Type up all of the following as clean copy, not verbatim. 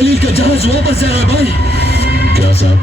खलील का जहाज वापस जा रहा है भाई। क्या साहब?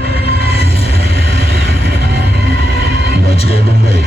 बच गए मुंबई।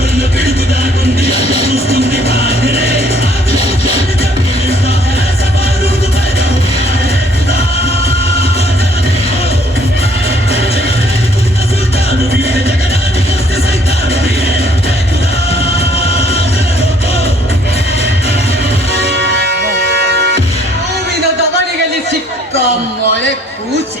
ಮೊಳೆ ಕೂಚೆ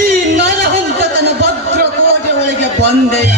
ಈ ನರಹಂತಕನ ಭದ್ರ ಕೋಟೆ ಒಳಗೆ ಬಂದೆಯ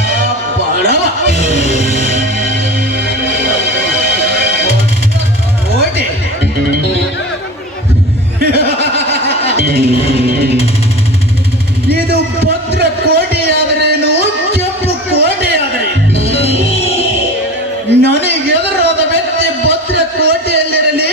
ಬಡವ ಕೋಟೆ ಇದು ಭದ್ರ ಕೋಟೆಯಾದರೇನು ಕೆಂಪು ಕೋಟೆಯಾದರೇನು ನನಗೆದುರಾದ ವ್ಯಕ್ತಿ ಭದ್ರ ಕೋಟೆಯಲ್ಲಿರಲಿ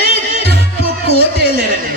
ಕೋಟೆಯಲ್ಲಿರಲಿ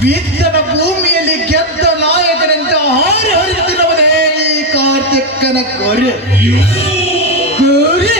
ಬಿದ್ದನ ಭೂಮಿಯಲ್ಲಿ ಗೆದ್ದ ನಾಯಕನಂತೆ ಹಾರಿ ಹರಿಯುತ್ತಿರುವುದೇ ಈ ಕಾರ್ತಿಕನ ಗೊರೆ ಗೊರೆ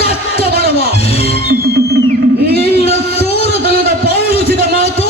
ಕಷ್ಟ ಬಡವ ನಿನ್ನ ಸೂರತನದ ಪೌರುಷದ ಮಾತು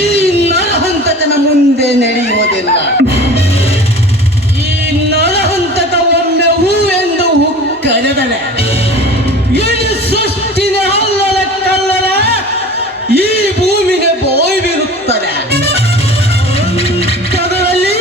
ಈ ನರಹಂತಕನ ಮುಂದೆ ನಡೆಯುವುದಿಲ್ಲ. ಈ ನರಹಂತಕ ಒಮ್ಮೆ ಹೂವೆಂದು ಕರೆದರೆ ಇಡೀ ಸೃಷ್ಟಿನ ಹಲ್ಲಲ ಕಲ್ಲಲ ಈ ಭೂಮಿಗೆ ಬೋಯ್ಬಿರುತ್ತದೆ. ಅದರಲ್ಲಿ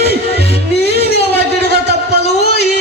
ನೀನೇ ಒಗ್ಗಿಡಿದ ತಪ್ಪಲು ಈ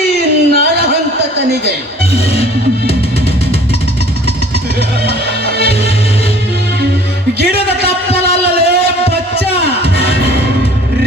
ನರಹಂತಕನಿಗೆ. ಗಿಡದ ತಪ್ಪಲಲ್ಲಲೇ ಬಚ್ಚ,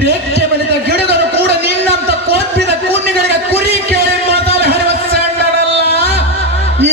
ರೆಕ್ಕೆ ಬಲಿತ ಗಿಡಗಳು ಕೂಡ ನಿನ್ನಂತ ಕೊಬ್ಬಿದ ಕುನ್ನಿಗಳಿಗೆ ಕುರಿ ಕೇಳಿ ಮಾತಾಡಿ ಹರಿವ ಸಣ್ಣನಲ್ಲ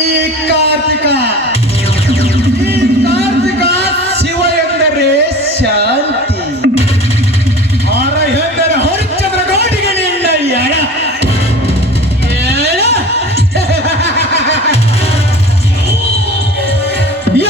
ಈ ಕಾರ್ತಿಕ. ಈ ಕಾರ್ತಿಕ ಶಿವ ಎಂದರೆ ಶಾಂತಿ, ಹರ ಎಂದರೆ ಹರಿಶ್ಚಂದ್ರ ಗೌಡಿಗೆ ನಿನ್ನ ಎಡ ಎಡ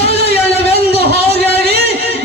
ಎಳ ಎಳವೆಂದು ಹಾಗಾಗಿ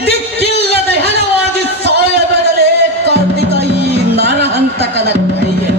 ದಿಕ್ಕಿಲ್ಲದ ಹೆಣವಾಗಿ ಸಾಯಬೇಡಲೇ ಕಾರ್ತಿಕ ಈ ನರಹಂತಕನ ಕೈಗೆ.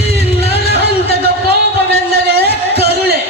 ಈ ನರಹಂತಕ ಕೋಪವೆಂದರೆ ಕರುಣೆ,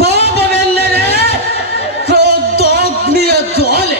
ಕೋಪವೆಂದರೆ ಕ್ರೋಧಾಗ್ನಿಯ ಜ್ವಾಲೆ.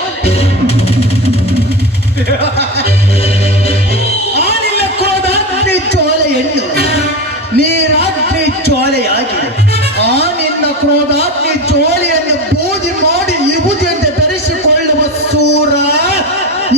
ಆ ನಿನ್ನ ಕ್ರೋಧಾಗ್ನಿ ಜ್ವಾಲೆಯನ್ನು ನೀರಾಗ್ನಿ ಜ್ವಾಲೆಯಾಗಿ ಆ ನಿನ್ನ ಕ್ರೋಧಾಗ್ನಿ ಜ್ವಾಲೆಯನ್ನು ಬೂದಿ ಮಾಡಿ ವಿಭೂತಿಯಂತೆ ಬೆರೆಸಿಕೊಳ್ಳುವ ಸೂರ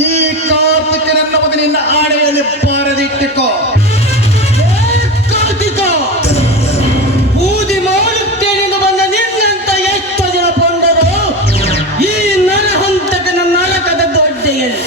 ಈ ಕಾರ್ತಿಕನೆನ್ನುವುದು ನಿನ್ನ ಆಣೆಯಲ್ಲಿ ಬಾರದಿಟ್ಟುಕೋ. ಕಾರ್ತಿಕ, ಬೂದಿ ಮಾಡುತ್ತೇನೆಂದು ಬಂದ ನಿನ್ನಂತ ಎಷ್ಟು ಜನ ಬಂದರು ಈ ನರಹಂತಕನ ನರಕದ ದೊಡ್ಡೆಯಲ್ಲಿ.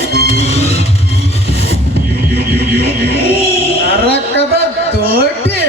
ನರಕದ ದೊಡ್ಡೆ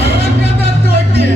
ನರಕದ ದೊಡ್ಡೆ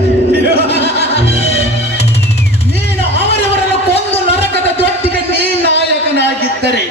ನೀನು ಅವರವರನ್ನು ಕೊಂದು ನರಕದ ದೊಡ್ಡಿಗೆ ನೀ ನಾಯಕನಾಗಿದ್ದರೆ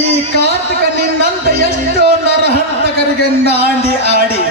ಈ ಕಾರ್ತಿಕ ನಿನ್ನಂತ ಎಷ್ಟೋ ನರಹಂತಕರಿಗೆ ನಾಂದಿ ಆಡಿ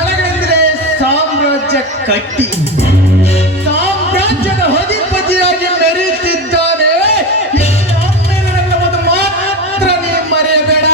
ಎಳಗಂದ್ರೆ ಸಾಮ್ರಾಜ್ಯ ಕಟ್ಟಿ ಸಾಮ್ರಾಜ್ಯದ ಅಧಿಪತಿಯಾಗಿ ಮೆರೆಯುತ್ತಿದ್ದಾನೆ. ಒಂದು ಮಾತ್ರ ನೀ ಮರೆಯಬೇಡ,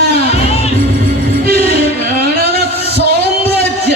ಹಣದ ಸಾಮ್ರಾಜ್ಯ.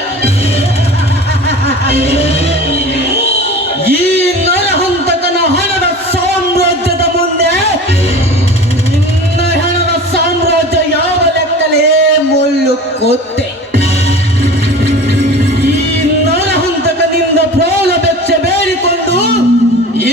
ಈ ನರಹಂತಕನ ಹಣದ ಸಾಮ್ರಾಜ್ಯದ ಮುಂದೆ ನಿನ್ನ ಹಣದ ಸಾಮ್ರಾಜ್ಯ ಯಾವ ಲೆಕ್ಕಲೇ ಮುಳ್ಳು ಕೊತ್ತೆ. ಈ ನರಹಂತಕನಿಂದ ಪ್ರಾಣ ಬೆಚ್ಚ ಬೇಡಿಕೊಂಡು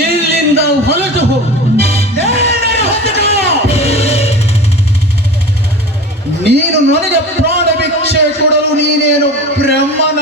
ಇಲ್ಲಿಂದ ಹೊರಟು ಹೋಗು. ನೀನು ನನಗೆ ಪ್ರಾಣ ಭಿಕ್ಷೆ ಕೊಡಲು ನೀನೇನು ಬ್ರಹ್ಮನ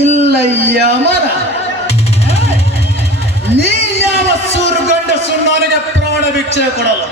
ಇಲ್ಲ ಯಮನ? ನೀ ಯಾವ ಸೂರು ಗಂಡಸು ನನಗೆ ಪ್ರಾಣ ಭಿಕ್ಷೆ ಕೊಡಲು?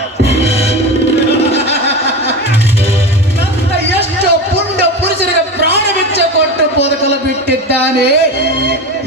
ಹುಟ್ಟಿದ್ದಾನೆ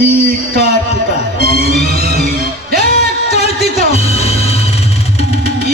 ಈ ಕಾರ್ತಿಕ. ಕಾರ್ತಿಕ,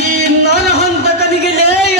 ಈ ನರಹಂತಕನಿಗೆ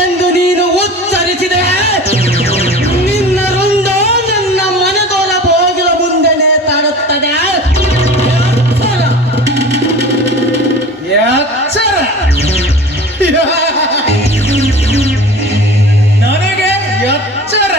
ಎಂದು ನೀನು ಉಚ್ಚರಿಸಿದೆ. ನಿನ್ನ ರುಂಡ ನನ್ನ ಮನದೊಳ ಹೋಗಿಲ ಮುಂದೆನೆ ತಾಡುತ್ತದೆ. ಎಚ್ಚರ. ನನಗೆ ಎಚ್ಚರ.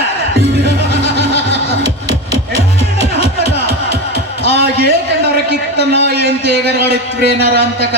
ಹಾಗೆ ಕಂಡರ ಕಿತ್ತನ ಎಂತ ಎಗರಾಡಿತ್ರೆ ನರಾಂತಕ.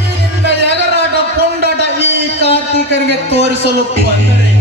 ನಿನ್ನ ಎಗರಾಟ ಕೊಂಡಾಟ ಈ ಕಾರ್ತಿಕರಿಗೆ ತೋರಿಸಲು ಬಂದರೆ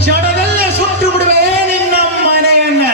ಕ್ಷಣದಲ್ಲೇ ಸುಟ್ಟು ಬಿಡುವೆ ನಿನ್ನ ಮನೆಯನ್ನ.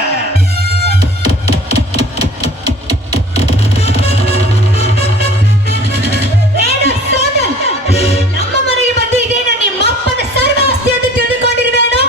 ನಮ್ಮ ಮನೆಗೆ ಬಂದು ಇದೇನ ನಿಮ್ಮ ಅಪ್ಪನ ಸರ್ವ ಆಸ್ತಿ ಅಂತ ತಿಳಿದುಕೊಂಡಿರುವೇನೋ?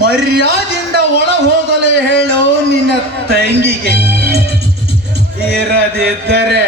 ಮರ್ಯಾದೆಯಿಂದ ಒಳ ಹೋಗಲು ಹೇಳು ನಿನ್ನ ತಂಗಿಗೆ. ಇರದಿದ್ದರೆ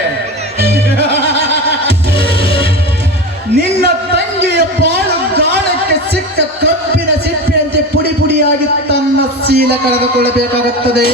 ನಿನ್ನ ತಂಗಿಯ ಪಾಳು ಗಾಳಕ್ಕೆ ಸಿಕ್ಕ ಕಬ್ಬಿನ ಸಿಪ್ಪೆಯಂತೆ ಪುಡಿ ಪುಡಿಯಾಗಿ ತನ್ನ ಶೀಲ ಕಳೆದುಕೊಳ್ಳಬೇಕಾಗುತ್ತದೆ.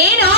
ಏನೋ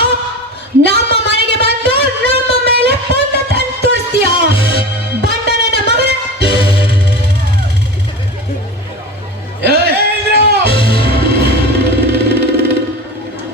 ನಮ್ಮ ಮನೆಗೆ ಬಂದು ನಮ್ಮ ಮೇಲೆ ಬಂದ ತಂದು ತೋರಿಸ್ತೀಯ ಬಂಡ ನನ್ನ ಮಗಳ.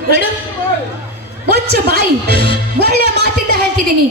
ನೋಡು, ಮುಚ್ಚು ಬಾಯಿ. ಒಳ್ಳೆ ಮಾತಿಂದ ಹೇಳ್ತಿದ್ದೀನಿ.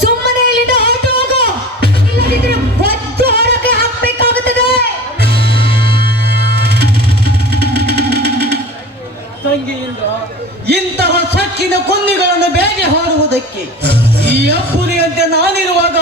ಸುಮ್ಮನೆ ಇಲ್ಲಿಂದ ಹೊರಟು ಹೋಗು, ಇಲ್ಲದಿದ್ರೆ ಒದ್ದು ಹೊರಗೆ ಹಾಕ್ಬೇಕಾಗುತ್ತದೆ. ತಂಗಿಯಿಂದ ಇಂತಹ ಸಕ್ಕಿನ ಕುನ್ನಿಗಳನ್ನು ಬೇಗೆ ಹಾರುವುದಕ್ಕೆ ಈ ಅಪ್ಪುಲಿಯಂತೆ ನಾನಿರುವಾಗ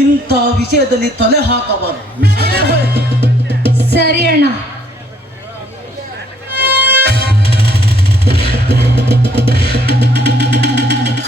ಇಂಥ ವಿಷಯದಲ್ಲಿ ತಲೆ ಹಾಕಬಾರದು. ಸರಿ ಅಣ್ಣ.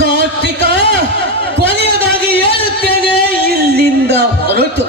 ಕಾರ್ತಿಕ, ಕೊನೆಯದಾಗಿ ಹೇಳುತ್ತೇನೆ, ಇಲ್ಲಿಂದ ಹೊರಟು.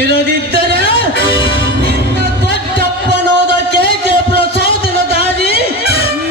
ಇರದಿದ್ದರೆ ನಿನ್ನ ದೊಡ್ಡಪ್ಪನೋದ ಕೇಕೆ ಪ್ರಸಾದನ ದಾರಿ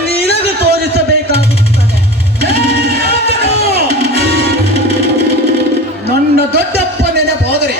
ನಿನಗೆ ತೋರಿಸಬೇಕಾಗುತ್ತದೆ. ನನ್ನ ದೊಡ್ಡಪ್ಪ ನೆನಪಾದರೆ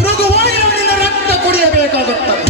ಮೃಗುವಾಗಿ ನಿನ್ನ ರಕ್ತ ಕುಡಿಯಬೇಕಾಗುತ್ತದೆ.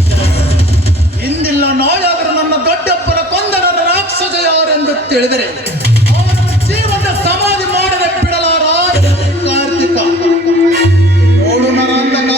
ಇಂದಿಲ್ಲ ನಾಳೆ ಆದರೂ ನನ್ನ ದೊಡ್ಡಪ್ಪನ ಕೊಂದರ ರಾಕ್ಷಸ ಯಾರೆಂದು ತಿಳಿದರೆ ಅವರನ್ನು ಜೀವನ ಸಮಾಧಿ ಮಾಡದೆ ಬಿಡಲಾರ ಕಾರ್ತಿಕ. ನೋಡು ನರಾಂತಕ,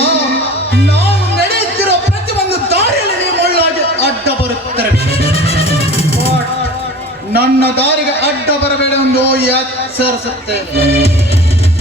ನಾವು ನಡೆಯುತ್ತಿರೋ ಪ್ರತಿಯೊಂದು ದಾರಿಯಲ್ಲಿ ನೀವು ಮುಳ್ಳಾಗಿ ಅಡ್ಡ ಬರುತ್ತಾರೆ. But ನನ್ನ ದಾರಿಗೆ ಅಡ್ಡ ಬರಬೇಡ ಎಂದು ಎಚ್ಚರಿಸುತ್ತೇನೆ.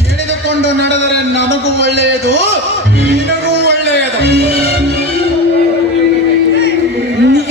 ತಿಳಿದುಕೊಂಡು ನಡೆದರೆ ನನಗೂ ಒಳ್ಳೆಯದು, ನಿನಗೂ ಒಳ್ಳೆಯದು.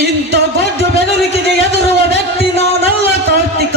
ಇಂಥ ದೊಡ್ಡ ಬೆದರಿಕೆಗೆ ಎದುರುವ ವ್ಯಕ್ತಿ ನಾನಲ್ಲ ಕಾರ್ತಿಕ.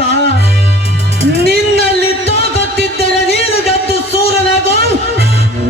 ನಿನ್ನಲ್ಲಿ ತಾಕತ್ತಿದ್ದರೆ ನೀನು ಗೆದ್ದು ಸೂರನಾಗು,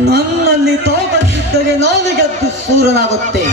ನನ್ನಲ್ಲಿ ತಾಕತ್ತಿದ್ದರೆ ನಾನು ಗೆದ್ದು ಸೂರನಾಗುತ್ತೆ.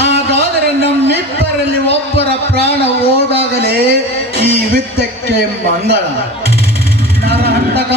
ಹಾಗಾದರೆ ನಮ್ಮಿಬ್ಬರಲ್ಲಿ ಒಬ್ಬರ ಪ್ರಾಣ ಹೋದಾಗಲೇ ಈ ಯುದ್ಧಕ್ಕೆ ಮಂಗಳ. ನರಹಂತಕ,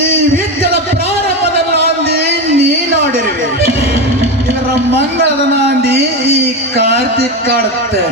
ಈ ಯುದ್ಧದ ಪ್ರಾರಂಭದ ನಾಂದಿ ನೀನಾಡಿರುವೆ. ಇದರ ಮಂಗಳದ ನಾಂದಿ ಈ ಕಾರ್ತಿಕ್ ಕಾಡುತ್ತೆ.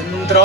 ಇಂದ್ರ,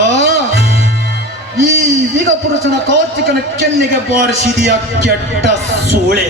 ಈ ವಿಗ ಪುರುಷನ ಕಾರ್ತಿಕನ ಕೆನ್ನೆಗೆ ಬಾರಿಸಿದೆಯ ಕೆಟ್ಟ ಸೂಳೆ.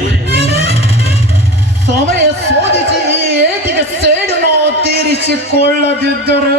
ಸಮಯ ಶೋಧಿಸಿ ಈ ಏಟಿಗೆ ಸೇಡು ನಾವು ತೀರಿಸಿಕೊಳ್ಳದಿದ್ದರೆ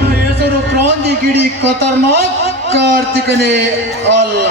ನನ್ನ ಹೆಸರು ಕ್ರಾಂತಿಗಿರಿ ಖತರ್ನಾಕ್ ಕಾರ್ತಿಕನೇ ಅಲ್ಲ.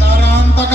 ನರಾಂತಕ,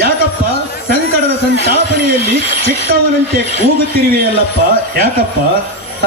ಯಾಕಪ್ಪ ಸಂಕಟದ ಸಂತಾಪನೆಯಲ್ಲಿ ಚಿಕ್ಕವನಂತೆ ಕೂಗುತ್ತಿರುವೆಯಲ್ಲಪ್ಪ, ಯಾಕಪ್ಪ?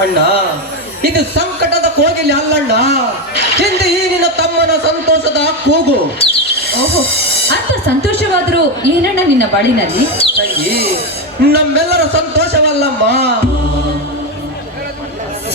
ಅಣ್ಣ, ಇದು ಸಂಕಟದ ಕೋಗಿಲೆ ಅಲ್ಲಣ್ಣ, ಎಂದು ಈ ನಿನ್ನ ತಮ್ಮನ ಸಂತೋಷದ ಕೂಗು. ಓಹೋ, ಅಂತ ಸಂತೋಷವಾದ್ರೂ ಏನಣ್ಣ ನಿನ್ನ ಬಾಳಿನಲ್ಲಿ? ತಂಗಿ, ನಮ್ಮೆಲ್ಲರ ಸಂತೋಷವಲ್ಲಮ್ಮ.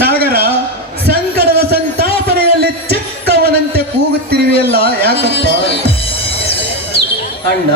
ಸಾಗರ, ಸಂಕಟದ ಸಂತಾಪನೆಯಲ್ಲಿ ಚಿಕ್ಕವನಂತೆ ಕೂಗುತ್ತಿರುವೆಯಲ್ಲ, ಯಾಕಪ್ಪ? ಅಣ್ಣ,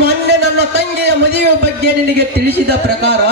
ಮೊನ್ನೆ ನನ್ನ ತಂಗಿಯ ಮದುವೆ ಬಗ್ಗೆ ನಿನಗೆ ತಿಳಿಸಿದ ಪ್ರಕಾರ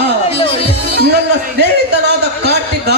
ನನ್ನ ಸ್ನೇಹಿತನಾದ ಕಾರ್ತಿಕ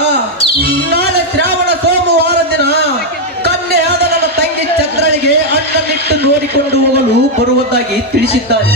ನಾಳೆ ಶ್ರಾವಣ ಸೋಮವಾರ ದಿನ ಕನ್ಯೆಯಾದ ನನ್ನ ತಂಗಿ ಚಂದ್ರಳಿಗೆ ಅಣ್ಣನಿಟ್ಟು ನೋಡಿಕೊಂಡು ಹೋಗಲು ಬರುವುದಾಗಿ ತಿಳಿಸಿದ್ದಾನೆ.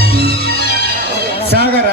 ಸಾಗರ,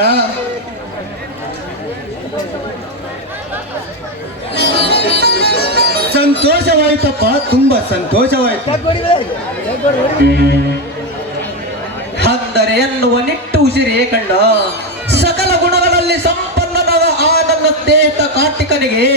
ಸಂತೋಷವಾಯ್ತಪ್ಪ, ತುಂಬಾ ಸಂತೋಷವಾಯ್ತು. ಅಂದರೆ ಎನ್ನುವ ನಿಟ್ಟು ಉಸಿರೇ ಕಣ್ಣ. ಸಕಲ ಗುಣಗಳಲ್ಲಿ ಸಂಪನ್ನನಾದ ಆ ನನ್ನ ಸ್ನೇಹಿತ ಕಾರ್ತಿಕನಿಗೆ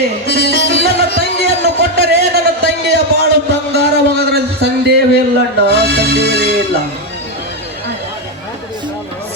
ನನ್ನ ತಂಗಿಯನ್ನು ಕೊಟ್ಟರೆ ನನ್ನ ತಂಗಿಯ ಬಾಳು ಬಂಗಾರವಾಗದ್ರಲ್ಲಿ ಸಂದೇಹವೇ ಇಲ್ಲಣ್ಣ, ಸಂದೇಹವೇ ಇಲ್ಲ.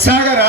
ಸಾಗರ,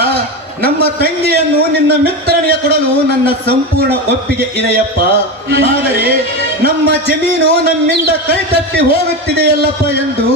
ನಮ್ಮ ತಂಗಿಯನ್ನು ನಿನ್ನ ಮಿತ್ರನಿಗೆ ಕೊಡಲು ನನ್ನ ಸಂಪೂರ್ಣ ಒಪ್ಪಿಗೆ ಇದೆಯಪ್ಪ. ಆದರೆ ನಮ್ಮ ಜಮೀನು ನಮ್ಮಿಂದ ಕೈ ತಪ್ಪಿ ಹೋಗುತ್ತಿದೆಯಲ್ಲಪ್ಪ ಎಂದು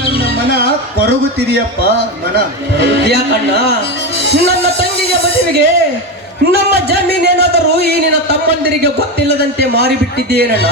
ನನ್ನ ಮನ ಕೊರಗುತ್ತಿದೆಯಪ್ಪ, ಮನ. ಯಾಕಣ್ಣ, ನನ್ನ ತಂಗಿಗೆ ಮದುವೆಗೆ ನಮ್ಮ ಜಮೀನೇನಾದರೂ ಈ ನಿನ್ನ ತಮ್ಮಂದಿರಿಗೆ ಗೊತ್ತಿಲ್ಲದಂತೆ ಮಾರಿಬಿಟ್ಟಿದ್ದೇನಣ್ಣ.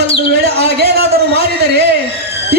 ಒಂದು ವೇಳೆ ಹಾಗೇನಾದರೂ ಮಾರಿದರೆ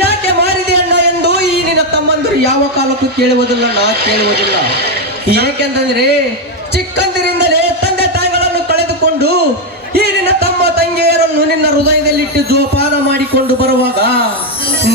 ಯಾಕೆ ಮಾರಿದೆ ಅಣ್ಣ ಎಂದು ಈ ನಿನ್ನ ತಮ್ಮಂದಿರು ಯಾವ ಕಾಲಕ್ಕೂ ಕೇಳುವುದಿಲ್ಲಣ್ಣ, ಕೇಳುವುದಿಲ್ಲ. ಏಕೆಂತಂದ್ರೆ ಚಿಕ್ಕಂದಿರಿಂದಲೇ ತಂದೆ ತಾಯಿಗಳನ್ನು ಕಳೆದುಕೊಂಡು ಈ ನಿನ್ನ ತಮ್ಮ ತಂಗಿಯರನ್ನು ನಿನ್ನ ಹೃದಯದಲ್ಲಿಟ್ಟು ಜೋಪಾನ ಮಾಡಿಕೊಂಡು ಬರುವಾಗ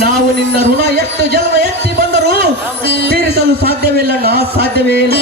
ನಾವು ನಿನ್ನ ಋಣ ಎಷ್ಟು ಜನ್ಮ ಎತ್ತಿ ಬಂದರೂ ತೀರಿಸಲು ಸಾಧ್ಯವಿಲ್ಲಣ್ಣ, ಸಾಧ್ಯವೇ ಇಲ್ಲ.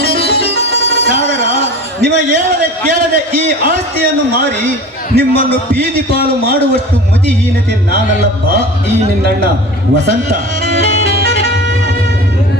ಸಾಗರ, ನಿಮಗೆ ಹೇಳದೆ ಕೇಳದೆ ಈ ಆಸ್ತಿಯನ್ನು ಮಾರಿ ನಿಮ್ಮನ್ನು ಬೀದಿ ಪಾಲು ಮಾಡುವಷ್ಟು ಮತಿಹೀನತೆ ನಾನಲ್ಲಪ್ಪ, ಈ ನಿನ್ನಣ್ಣ ವಸಂತ.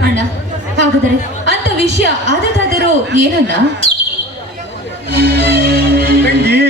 ಅಣ್ಣ, ಹಾಗಾದರೆ ಅಂತ ವಿಷಯ ಆದದಾದರೂ ಏನಣ್ಣ? ತಂಗಿ,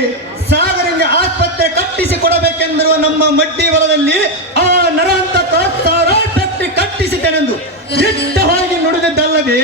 ಸಾಗರಂಗೆ ಆಸ್ಪತ್ರೆ ಕಟ್ಟಿಸಿ ಕೊಡಬೇಕೆಂದಿರುವ ನಮ್ಮ ಮಡ್ಡಿ ಹೊಲದಲ್ಲಿ ಆ ನರಹಂತಕ ಸಾರಾಟಕ್ಕೆ ಕಟ್ಟಿಸಿದ್ದೇನೆಂದು ದಿಟ್ಟವಾಗಿ ನುಡಿದಿದ್ದಲ್ಲದೆ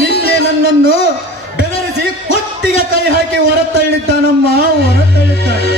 ನಿನ್ನೆ ನನ್ನನ್ನು ಬೆದರಿಸಿ ಕೊತ್ತಿಗೆ ಕೈ ಹಾಕಿ ಹೊರತಳ್ಳಿದ್ದಾನಮ್ಮ, ಹೊರತಳ್ಳಿದ್ದಾನೆ.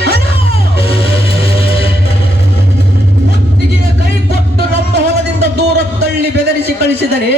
ಹೊತ್ತಿಗೆ ಕೈ ಕೊಟ್ಟು ನಮ್ಮ ಹೊಲದಿಂದ ದೂರ ತಳ್ಳಿ ಬೆದರಿಸಿ ಕಳಿಸಿದರೆ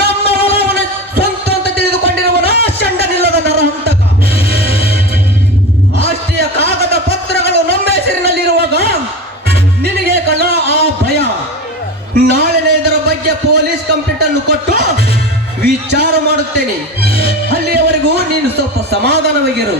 ನಮ್ಮ ಹೊಲವನ ಸ್ವಂತ ಅಂತ ತಿಳಿದುಕೊಂಡಿರುವನ ಚಂಡನಿಲ್ಲದ ನರಹಂತಕ. ಆಸ್ತಿಯ ಕಾಗದ ಪತ್ರಗಳು ನಮ್ಮ ಹೆಸರಿನಲ್ಲಿರುವಾಗ ನಿನಗೆ ಕಣ ಆ ಭಯ. ನಾಳೆನೇ ಇದರ ಬಗ್ಗೆ ಪೊಲೀಸ್ ಕಂಪ್ಲೇಂಟ್ ಅನ್ನು ಕೊಟ್ಟು ವಿಚಾರ ಮಾಡುತ್ತೇನೆ. ಅಲ್ಲಿಯವರೆಗೂ ನೀನು ಸ್ವಲ್ಪ ಸಮಾಧಾನವಾಗಿರು.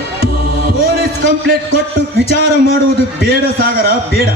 ಪೊಲೀಸ್ ಕಂಪ್ಲೇಂಟ್ ಕೊಟ್ಟು ವಿಚಾರ ಮಾಡುವುದು ಬೇಡ ಸಾಗರ, ಬೇಡ.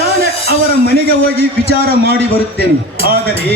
ನಾನೇ ಅವರ ಮನೆಗೆ ಹೋಗಿ ವಿಚಾರ ಮಾಡಿ ಬರುತ್ತೇನೆ. ಆದರೆ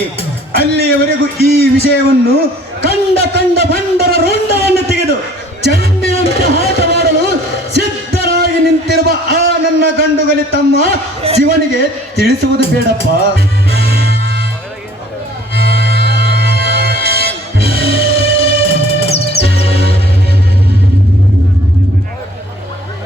ಅಲ್ಲಿಯವರೆಗೂ ಈ ವಿಷಯವನ್ನು ಕಂಡ ಬಂಡರ ರುಂಡವನ್ನು ತೆಗೆದು ಚಂಡಿಯಂತೆ ಆಟವಾಡಲು ಸಿದ್ಧರಾಗಿ ನಿಂತಿರುವ ಆ ನನ್ನ ಗಂಡುಗಲಿ ತಮ್ಮ ಶಿವನಿಗೆ ತಿಳಿಸುವುದು ಬೇಡಪ್ಪ.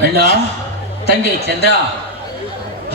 ಅಣ್ಣ, ತಂಗಿ ಚಂದ್ರ,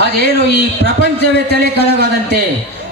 ಅದೇನು ಈ ಪ್ರಪಂಚವೇ ತಲೆ ಕೆಳಗಾದಂತೆ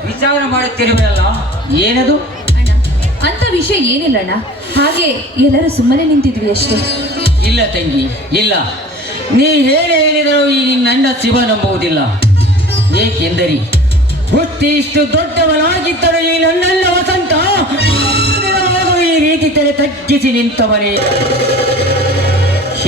ವಿಚಾರ ಮಾಡುತ್ತಿರುವಲ್ಲ, ಏನದು? ಅಣ್ಣ, ಅಂತ ವಿಷಯ ಏನಿಲ್ಲಣ್ಣ, ಹಾಗೆ ಎಲ್ಲರೂ ಸುಮ್ಮನೆ ನಿಂತಿದ್ವಿ ಅಷ್ಟೇ. ಇಲ್ಲ ತಂಗಿ, ಇಲ್ಲ. ನೀ ಹೇಳಿದರೂ ಈ ನಿನ್ನ ಶಿವ ನಂಬುವುದಿಲ್ಲ. ಏಕೆಂದರೆ ಹುಟ್ಟಿ ಇಷ್ಟು ದೊಡ್ಡವನಾಗಿದ್ದರೂ ಈ ನನ್ನಲ್ಲ ವಸಂತ ಈ ರೀತಿ ತಲೆ ತಗ್ಗಿಸಿ ನಿಂತವನೇ.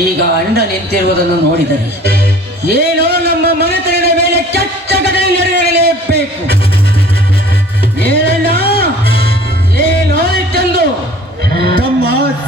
ಈಗ ಅಣ್ಣ ನಿಂತಿರುವುದನ್ನು ನೋಡಿದರೆ ಏನೋ ನಮ್ಮ ಮನೆತನದ ಮೇಲೆ ಕೆಟ್ಟ ಘಟನೆ ನಡೆಯಲೇಬೇಕು. ಏನಣ್ಣ, ಏನಾಯಿತೆಂದು? ತಮ್ಮ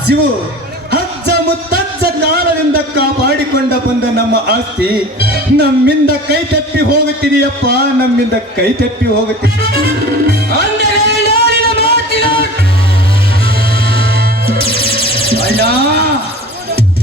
ಶಿವು ಅಜ್ಜ ಮುತ್ತಜ್ಜ ಕಾಲದಿಂದ ಕಾಪಾಡಿಕೊಂಡ ಬಂದ ನಮ್ಮ ಆಸ್ತಿ ನಮ್ಮಿಂದ ಕೈ ತಪ್ಪಿ ಹೋಗುತ್ತಿದೆಯಪ್ಪ, ನಮ್ಮಿಂದ ಕೈ ತಪ್ಪಿ ಹೋಗುತ್ತಿದೆ. ಅಂದರೆ ನಾಳಿನ ಮಾತಿನ ಅಣ್ಣ,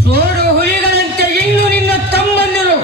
ಸೋಡು ಹುಲಿಗಳಂತೆ ಇನ್ನು ನಿನ್ನ ತಮ್ಮಂದಿರು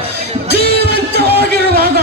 ಜೀವಂತವಾಗಿರುವಾಗ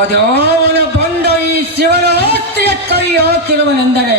ಅದ್ಯಾವನ ಬಂದ ಈ ಶಿವನ ಆಸ್ತಿಯ ಕೈ ಹಾಕಿರುವನೆಂದರೆ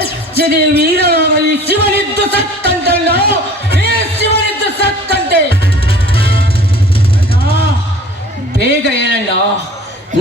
ಎಚ್ಚರಿ ವೀರನಾದ ಈ ಶಿವನಿದ್ದು ಸತ್ತಂತಣ್ಣ, ಈ ಶಿವನಿದ್ದು ಸತ್ತಂತೆ. ಬೇಗ ಹೇಳಣ್ಣ.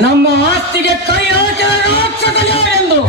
ನಮ್ಮ ಆಸ್ತಿಗೆ ಕೈ ಹಾಕಿದ ರಾಕ್ಷಸರು ಯಾರೆಂದು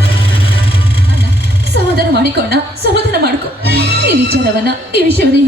ಅಣ್ಣ ಸಮಾಧಾನ ಮಾಡಿಕೊಂಡ, ಸಮಾಧಾನ ಮಾಡ್ಕೊ. ಈ ವಿಷಯವನ್ನ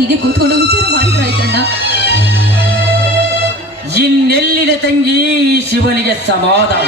ಹೀಗೆ ಕೂತ್ಕೊಂಡು ವಿಚಾರ ಮಾಡಿದ್ರಾಯ್ತಣ್ಣ. ಇನ್ನೆಲ್ಲಿದೆ ತಂಗಿ ಈ ಶಿವನಿಗೆ ಸಮಾಧಾನ?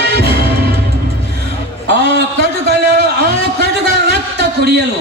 ಆ ಕಟುಕನ ರಕ್ತ ಕುಡಿಯಲು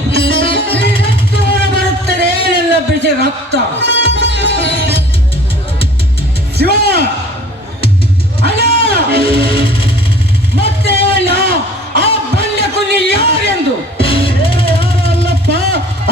ಬರುತ್ತದೆ ನನ್ನ ಬಿಸಿ ರಕ್ತ. ಶಿವ ಅಲ್ಲ ಮತ್ತೆ ಅಲ್ಲ, ಆ ಬಂಡ ಕುಲ್ಲಿ ಯಾರೆಂದು? ಯಾರಲ್ಲಪ್ಪ,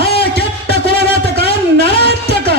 ಆ ಕೆಟ್ಟ ಕುಲನಾಟಕ ನಾಟಕ.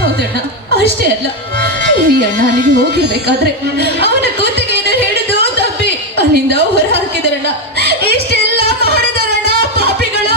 ಹೌದಣ್ಣ, ಅಷ್ಟೇ ಅಲ್ಲ, ಈ ಅಣ್ಣ ಅಲ್ಲಿಗೆ ಹೋಗಿರ್ಬೇಕಾದ್ರೆ ಅವನ ಕೂತಿಗೆಯನ್ನು ಹಿಡಿದು ತಪ್ಪಿ ಅಲ್ಲಿಂದ ಹೊರ ಹಾಕಿದರಣ್ಣ. ಇಷ್ಟೆಲ್ಲ ಮಾಡಿದರಣ್ಣ ಪಾಪಿಗಳು.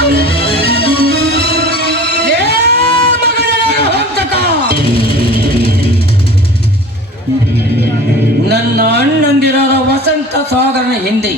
ನನ್ನ ಅಣ್ಣಂದಿರಾದ ವಸಂತ ಸಾಗರನ ಹಿಂದೆ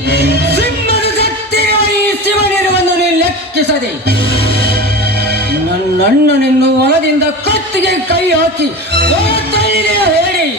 ಸಿಂಹದ ಶಕ್ತಿಯ ಈ ಶಿವನಿರುವನ್ನು ನೀನು ಲೆಕ್ಕಿಸದೆ ನನ್ನ ಅಣ್ಣನನ್ನು ಹೊಲದಿಂದ ಕತ್ತಿಗೆ ಕೈ ಹಾಕಿ ಹೇಳಿ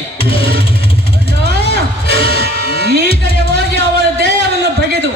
ಈಗಲೇ ಹೋಗಿ ಅವನ ದೇಹವನ್ನು ಬಗೆದು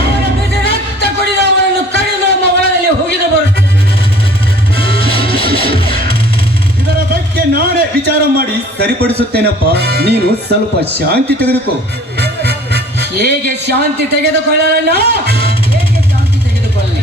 ಅವನ ಬಿಸಿ ರಕ್ತ ಕುಡಿದು ಅವನನ್ನು ಕಡಿದು ನಮ್ಮ ಹೊಲದಲ್ಲಿ ಹೋಗಿದು ಬರುತ್ತದೆ. ಇದರ ಬಗ್ಗೆ ನಾನೇ ವಿಚಾರ ಮಾಡಿ ಸರಿಪಡಿಸುತ್ತೇನಪ್ಪ. ನೀನು ಸ್ವಲ್ಪ ಶಾಂತಿ ತೆಗೆದುಕೋ. ಹೇಗೆ ಶಾಂತಿ ತೆಗೆದುಕೊಳ್ಳಲ್ಲ? ಹೇಗೆ ಶಾಂತಿ ತೆಗೆದುಕೊಳ್ಳಲಿ?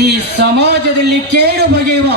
ಈ ಸಮಾಜದಲ್ಲಿ ಕೇಡು ಬಗೆಯುವ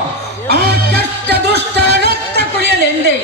ಆ ಕಷ್ಟ ದುಷ್ಟ ರಕ್ತ ಕುಡಿಯಲೆಂದೇ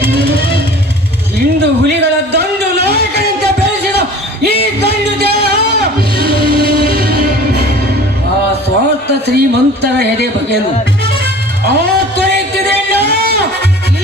ಹಿಂದೂ ಹುಲಿಗಳ ದಂಡು ನಾಯಕನಿಂದ ಬೆಳೆಸಿದ ಈ ಗಂಡು ದೇಹ ಆ ಸ್ವಾರ್ಥ ಶ್ರೀಮಂತರ ಎದೆ ಬಗೆಯಲು ಆ ತೊರೆಯುತ್ತಿದೆ.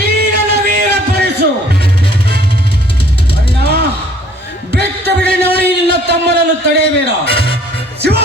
ಈ ನನ್ನ ವೀರ ಪರಸು ಅಲ್ಲ, ಬಿಟ್ಟು ಬಿಡಿ, ನೋಡಿ ನಿನ್ನ ತಮ್ಮನನ್ನು ತಡೆಯಬೇಡ. ಶಿವ,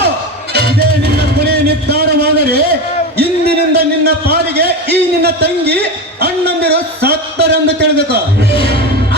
ಇದೇ ನಿನ್ನ ಕೊನೆಯ ನಿರ್ಧಾರವಾದರೆ ಇಂದಿನಿಂದ ನಿನ್ನ ಪಾಲಿಗೆ ಈ ನಿನ್ನ ತಂಗಿ ಅಣ್ಣಂದಿರು ಸತ್ತರೆಂದು ತಿಳಿದುಕೋ.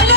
ಅಲ್ಲ,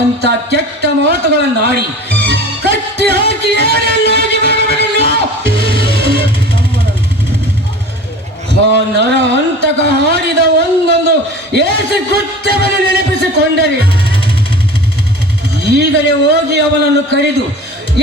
ಅಂತ ಕೆಟ್ಟ ಮಾತುಗಳನ್ನು ಆಡಿ ಕಟ್ಟಿ ಹಾಕಿ ಏನೆಲ್ಲೋಗಿ ಬರಬರಲ್ಲ. ಆ ನರ ಅಂತಕ ಹಾಡಿದ ಒಂದೊಂದು ಏಸಿ ಕೃತ್ಯವನ್ನು ನೆನಪಿಸಿಕೊಂಡರೆ ಈಗಲೇ ಹೋಗಿ ಅವನನ್ನು ಕರೆದು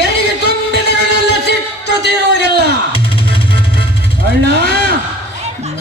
ಎಲ್ಲಿಗೆ ತುಂಬಿದರನ್ನೆಲ್ಲ ಸಿಟ್ಟು ತೀರುವುದಿಲ್ಲ. ಅಣ್ಣ,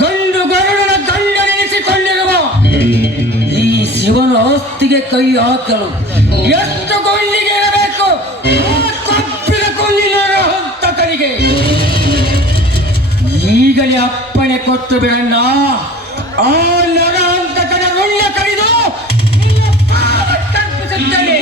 ಗಂಡು ಗರುಡನ ಗಂಡನೆನಿಸಿಕೊಂಡಿರುವ ಈ ಶಿವನ ಆಸ್ತಿಗೆ ಕೈ ಹಾಕಲು ಎಷ್ಟು ಗೊಂಡಿಗೆ ಇರಬೇಕು ಆ ಕಬ್ಬಿನ ಕೊಲ್ಲಿನ ಹಂತಕನಿಗೆ. ಈಗಲೇ ಅಪ್ಪಣೆ ಕೊಟ್ಟು ಬಿಡಣ್ಣ, ಆ ನರ ಹಂತಕನ ರುಳ್ಳ ಕಡಿದು ನಿನ್ನ ಪಾದಕ್ಕರ್ಪಿಸುತ್ತೇನೆ.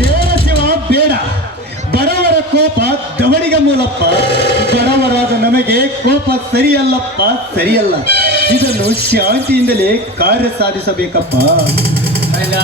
ಬೇಡ ಶಿವ, ಬೇಡ. ಬಡವರ ಕೋಪ ದವಡಿಗೆ ಮೂಲಪ್ಪ. ಬಡವರಾದ ನಮಗೆ ಕೋಪ ಸರಿಯಲ್ಲಪ್ಪ, ಸರಿಯಲ್ಲ. ಇದನ್ನು ಶಾಂತಿಯಿಂದಲೇ ಕಾರ್ಯ ಸಾಧಿಸಬೇಕಪ್ಪ. ಅಲ್ಲ,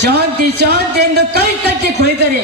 ಶಾಂತಿ ಶಾಂತಿ ಎಂದು ಕೈ ಕಟ್ಟಿ ಕುಳಿತರೆ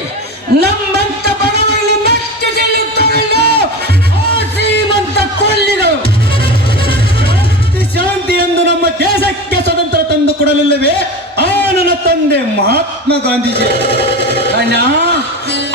ನಮ್ಮಂತ ಬಡವರನ್ನು ಮೆಟ್ಟಿ ಚೆಲ್ಲುತ್ತಾರಲ್ಲ ಆ ಶ್ರೀಮಂತ ಕೊಲ್ಲಿಗಳು. ಶಾಂತಿ ಎಂದು ನಮ್ಮ ದೇಶಕ್ಕೆ ಸ್ವತಂತ್ರ ತಂದು ಕೊಡಲಿಲ್ಲವೇ ಆ ನನ್ನ ತಂದೆ ಮಹಾತ್ಮ ಗಾಂಧೀಜಿ. ಅಣ್ಣ,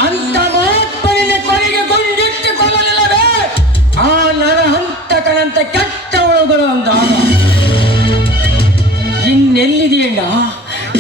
ಅಂತ ಮಹಾತ್ಮನಿಗೆ ಕೊನೆಗೆ ಗೊಂಡಿಟ್ಟುಕೊಳ್ಳಲಿಲ್ಲವೇ ಆ ನರ ಹಂತಕನಂತ ಕೆಟ್ಟವಳುಗಳು ಅಂದಾಗ ಇನ್ನೆಲ್ಲಿದೆಯಣ್ಣ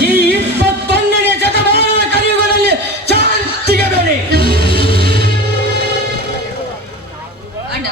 ಈ 21ನೇ ಶತಮಾನದ ಕಲಿಯುಗದಲ್ಲಿ ಶಾಂತಿಗೆ ಬೆಲೆ? ಅಣ್ಣ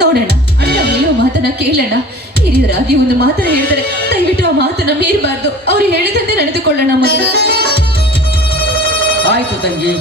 ನೋಡೋಣ, ಅಣ್ಣ ಹೇಳೋ ಮಾತನ್ನ ಕೇಳೋಣ. ಹಿರಿಯರಾಗಿ ಒಂದು ಮಾತನ್ನ ಹೇಳ್ತಾರೆ, ದಯವಿಟ್ಟು ಆ ಮಾತನ್ನ ಮೀರಬಾರ್ದು. ಅವ್ರು ಹೇಳಿದಂತೆ ನಡೆದುಕೊಳ್ಳೋಣ ಮೊದಲು. ಆಯ್ತು ತಂಗಿ,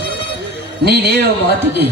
ನೀನೇಳೋ ಮಾತಿಗೆ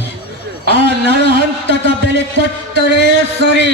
ಆ ನರಹಂತಕ ಬೆಲೆ ಕೊಟ್ಟರೆ ಸರಿ,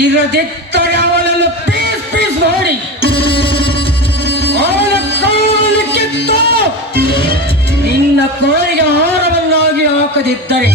ಇರದಿದ್ದರೆ ಅವನನ್ನು ಪೀಸ್ ಪೀಸ್ ಮಾಡಿ ಅವನ ಕೈಯನ್ನು ಕಿತ್ತು ನಿನ್ನ ಕೋರಿಗೆ ಆಹಾರವನ್ನಾಗಿ ಹಾಕದಿದ್ದರೆ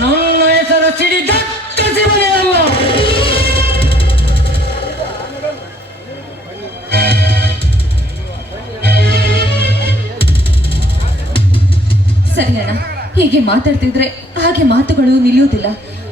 ನನ್ನ ಹೆಸರು ಸಿಡಿದತ್ತ ಶಿವನೇ ಅಲ್ಲ. ಸರಿ ಅಣ್ಣ, ಹೀಗೆ ಮಾತಾಡ್ತಿದ್ರೆ ಹಾಗೆ ಮಾತುಗಳು ನಿಲ್ಲುವುದಿಲ್ಲ.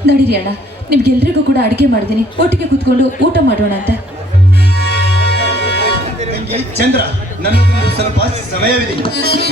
ನಡೀರಿ ಅಣ್ಣ, ನಿಮ್ಗೆಲ್ರಿಗೂ ಕೂಡ ಅಡಿಗೆ ಮಾಡಿದ್ದೀನಿ, ಒಟ್ಟಿಗೆ ಕೂತ್ಕೊಂಡು ಊಟ ಮಾಡೋಣ ಅಂತ. ಚಂದ್ರ, ನನಗೊಂದು ಸ್ವಲ್ಪ ಸಮಯವಿದೆ.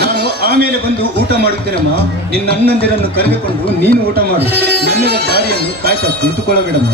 ನಾನು ಆಮೇಲೆ ಬಂದು ಊಟ ಮಾಡುತ್ತೇನಮ್ಮ. ನಿನ್ನ ಅಣ್ಣಂದಿರನ್ನು ಕರೆದುಕೊಂಡು ನೀನು ಊಟ ಮಾಡು. ನನ್ನ ದಾರಿಯನ್ನು ಕಾಯ್ತಾ ಕುಳಿತುಕೊಳ್ಳಬೇಡಮ್ಮ.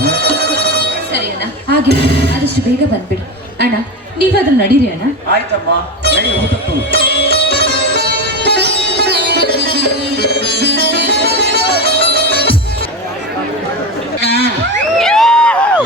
ಸರಿ ಅಣ್ಣ, ಹಾಗೆ ಆದಷ್ಟು ಬೇಗ ಬಂದ್ಬಿಡು. ಅಣ್ಣ ನೀವಾದ್ರೂ ನಡೀರಿ ಅಣ್ಣ. ಆಯ್ತಮ್ಮ, ನಡಿ ಊಟಕ್ಕೆ ಹೋಗು.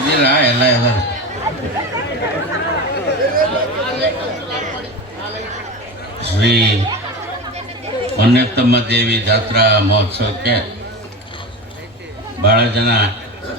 ಇದಿಲ್ಲ ಎಲ್ಲ ಇದ್ದಾರೆ. ಶ್ರೀ ಹೊನ್ನೆತ್ತಮ್ಮ ದೇವಿ ಜಾತ್ರಾ ಮಹೋತ್ಸವಕ್ಕೆ ಭಾಳ ಜನ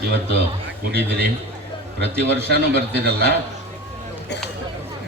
ಇವತ್ತು ಕೂಡಿದಿರಿ. ಪ್ರತಿ ವರ್ಷನೂ ಬರ್ತಿರಲ್ಲ,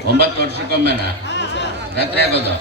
9 ವರ್ಷಕ್ಕೊಮ್ಮೆನಾ ರಾತ್ರಿ ಆಗೋದು?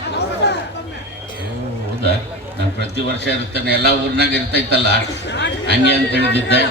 ಹೌದಾ? ನಾನು ಪ್ರತಿ ವರ್ಷ ಇರ್ತೇನೆ, ಎಲ್ಲ ಊರಿನಾಗ ಇರ್ತೈತಲ್ಲ ಹಂಗೆ ಅಂತ ಹೇಳಿದ್ದೆ.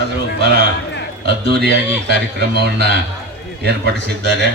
ಆದರೂ ಭಾಳ ಅದ್ಧೂರಿಯಾಗಿ ಕಾರ್ಯಕ್ರಮವನ್ನು ಏರ್ಪಡಿಸಿದ್ದಾರೆ.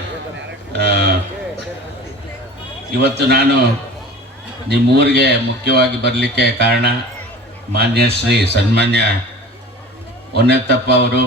ಇವತ್ತು ನಾನು ನಿಮ್ಮೂರಿಗೆ ಮುಖ್ಯವಾಗಿ ಬರಲಿಕ್ಕೆ ಕಾರಣ ಮಾನ್ಯ ಶ್ರೀ ಸನ್ಮಾನ್ಯ ಹೊನ್ನೆತ್ತಪ್ಪ ಅವರು,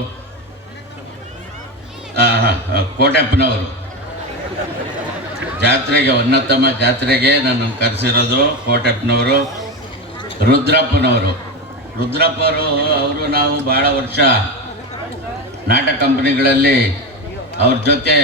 ಕೋಟಪ್ಪನವರು ಜಾತ್ರೆಗೆ, ಹೊನ್ನೆತ್ತಮ್ಮ ಜಾತ್ರೆಗೆ ನನ್ನನ್ನು ಕರೆಸಿರೋದು ಕೋಟಪ್ಪನವರು. ರುದ್ರಪ್ಪನವರು ಅವರು ನಾವು ಭಾಳ ವರ್ಷ ನಾಟಕ ಕಂಪನಿಗಳಲ್ಲಿ ಅವ್ರ ಜೊತೆ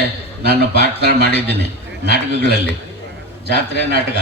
ನಾನು ಪಾತ್ರ ಮಾಡಿದ್ದೀನಿ. ನಾಟಕಗಳಲ್ಲಿ ಜಾತ್ರೆ ನಾಟಕ.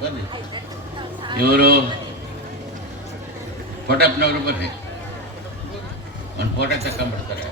ಬರ್ರಿ ಇವರು ಕೋಟಪ್ಪನವರು, ಬರ್ರಿ ಒಂದು ಫೋಟೋ ತಗೊಂಡ್ಬಿಡ್ತಾರೆ.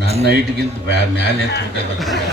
ನನ್ನ ಹೈಟ್ಗಿಂತ ಮ್ಯಾಲೆ ಎತ್ಬಿಟ್ಟೆ ಬರ್ತಾರೆ.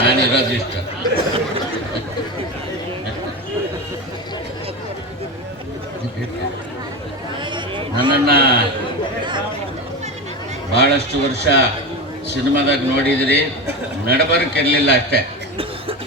ನಾನಿರೋದು ಇಷ್ಟ. ನನ್ನನ್ನು ಭಾಳಷ್ಟು ವರ್ಷ ಸಿನಿಮಾದಾಗ ನೋಡಿದಿರಿ. ನಡಬರ್ಕಿರಲಿಲ್ಲ ಅಷ್ಟೇ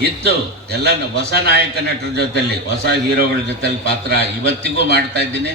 ಇತ್ತು. ಎಲ್ಲ ಹೊಸ ನಾಯಕ ನಟರ ಜೊತೆಲಿ, ಹೊಸ ಹೀರೋಗಳ ಜೊತೆಲಿ ಪಾತ್ರ ಇವತ್ತಿಗೂ ಮಾಡ್ತಾ ಇದ್ದೀನಿ.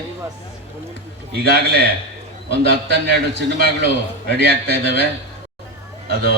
ಈಗಾಗಲೇ ಒಂದು 10-12 ಸಿನಿಮಾಗಳು ರೆಡಿ ಆಗ್ತಾ ಇದ್ದಾವೆ. ಅದು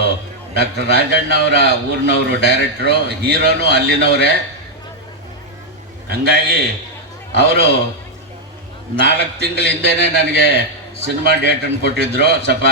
ಡಾಕ್ಟರ್ ರಾಜಣ್ಣ ಅವರ ಊರಿನವರು ಡೈರೆಕ್ಟ್ರು, ಹೀರೋನು ಅಲ್ಲಿನವರೇ. ಹಂಗಾಗಿ ಅವರು 4 ತಿಂಗಳ ಹಿಂದೆನೇ ನನಗೆ ಸಿನಿಮಾ ಡೇಟನ್ನು ಕೊಟ್ಟಿದ್ರು. ಸ್ವಲ್ಪ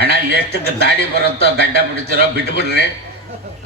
ಹಣ ಎಷ್ಟು ದಾಡಿ ಬರುತ್ತೋ ಗಡ್ಡ ಬಿಡ್ತಿರೋ ಬಿಟ್ಬಿಡ್ರಿ.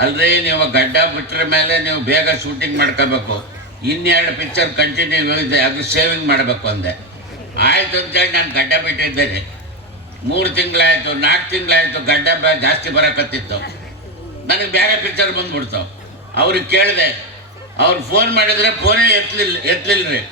ಅಲ್ರಿ ನೀವು ಗಡ್ಡ ಬಿಟ್ಟರ ಮೇಲೆ ನೀವು ಬೇಗ ಶೂಟಿಂಗ್ ಮಾಡ್ಕೋಬೇಕು. 2 ಪಿಕ್ಚರ್ ಕಂಟಿನ್ಯೂ ಇದೆ, ಅದು ಸೇವಿಂಗ್ ಮಾಡಬೇಕು ಅಂದೆ. ಆಯಿತು ಅಂತೇಳಿ ನಾನು ಗಡ್ಡ ಬಿಟ್ಟಿದ್ದೇನೆ. 3 ತಿಂಗಳಾಯಿತು, 4 ತಿಂಗಳಾಯಿತು, ಗಡ್ಡ ಜಾಸ್ತಿ ಬರೋಕತ್ತಿತ್ತು. ನನಗೆ ಬೇರೆ ಪಿಕ್ಚರ್ ಬಂದ್ಬಿಡ್ತು. ಅವ್ರಿಗೆ ಕೇಳಿದೆ, ಅವ್ರು ಫೋನ್ ಮಾಡಿದರೆ ಫೋನೇ ಎತ್ತಲಿಲ್ಲರಿ.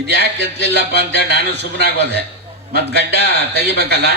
ಇದು ಯಾಕೆ ಎತ್ತಲಿಲ್ಲಪ್ಪ ಅಂತೇಳಿ ನಾನು ಸುಮ್ಮನಾಗೋದೆ. ಮತ್ತು ಗಡ್ಡ ತೆಗಿಬೇಕಲ್ಲ.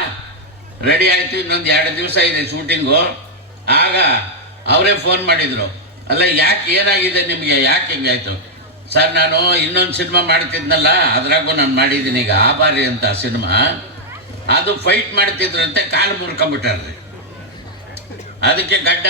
ರೆಡಿ ಆಯಿತು, ಇನ್ನೊಂದು 2 ದಿವಸ ಇದೆ ಶೂಟಿಂಗು. ಆಗ ಅವರೇ ಫೋನ್ ಮಾಡಿದರು, ಅಲ್ಲ ಯಾಕೆ ಏನಾಗಿದೆ ನಿಮಗೆ, ಯಾಕೆ ಹಿಂಗಾಯಿತು? ಸರ್ ನಾನು ಇನ್ನೊಂದು ಸಿನಿಮಾ ಮಾಡ್ತಿದ್ನಲ್ಲ, ಅದ್ರಾಗೂ ನಾನು ಮಾಡಿದ್ದೀನಿ ಈಗ, ಆಬಾರಿ ಅಂತ ಸಿನಿಮಾ. ಅದು ಫೈಟ್ ಮಾಡ್ತಿದ್ರಂತೆ, ಕಾಲು ಮುರ್ಕೊಂಬಿಟ್ಟಾರ್ರಿ. ಅದಕ್ಕೆ ಗಡ್ಡ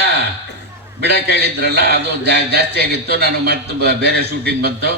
ಬಿಡಕ್ಕೆ ಹೇಳಿದ್ರಲ್ಲ, ಅದು ಜಾಸ್ತಿ ಆಗಿತ್ತು. ನಾನು ಮತ್ತು ಬೇರೆ ಶೂಟಿಂಗ್ ಬಂತು,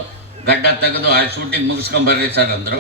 ಗಡ್ಡ ತೆಗೆದು ಆ ಶೂಟಿಂಗ್ ಮುಗಿಸ್ಕೊಂಬರ್ರಿ ಸರ್ ಅಂದರು.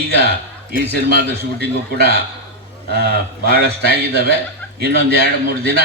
ಈಗ ಈ ಸಿನಿಮಾದ ಶೂಟಿಂಗು ಕೂಡ ಭಾಳಷ್ಟು ಆಗಿದ್ದಾವೆ. ಇನ್ನೊಂದು 2-3 ದಿನ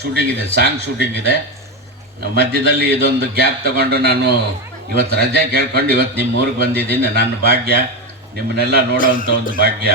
ಶೂಟಿಂಗ್ ಇದೆ, ಸಾಂಗ್ ಶೂಟಿಂಗ್ ಇದೆ. ಮಧ್ಯದಲ್ಲಿ ಇದೊಂದು ಗ್ಯಾಪ್ ತಗೊಂಡು ನಾನು ಇವತ್ತು ರಜೆ ಕೇಳ್ಕೊಂಡು ಇವತ್ತು ನಿಮ್ಮ ಊರಿಗೆ ಬಂದಿದ್ದೀನಿ. ನನ್ನ ಭಾಗ್ಯ, ನಿಮ್ಮನ್ನೆಲ್ಲ ನೋಡೋವಂಥ ಒಂದು ಭಾಗ್ಯ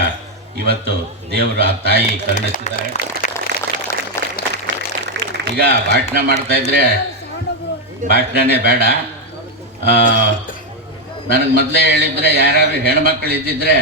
ಇವತ್ತು ದೇವರು, ಆ ತಾಯಿ ಕರುಣಿಸಿದ್ದಾರೆ. ಈಗ ಭಾಷಣ ಮಾಡ್ತಾಯಿದ್ರೆ ಭಾಷಣನೇ ಬೇಡ. ನನಗೆ ಮೊದಲೇ ಹೇಳಿದರೆ ಯಾರು ಹೆಣ್ಮಕ್ಳು ಇದ್ದಿದ್ರೆ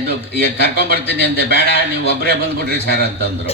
ಇದು ಈಗ ಕರ್ಕೊಂಬರ್ತೀನಿ ಅಂತೆ. ಬೇಡ, ನೀವು ಒಬ್ಬರೇ ಬಂದುಬಿಟ್ರಿ ಸರ್ ಅಂತಂದರು.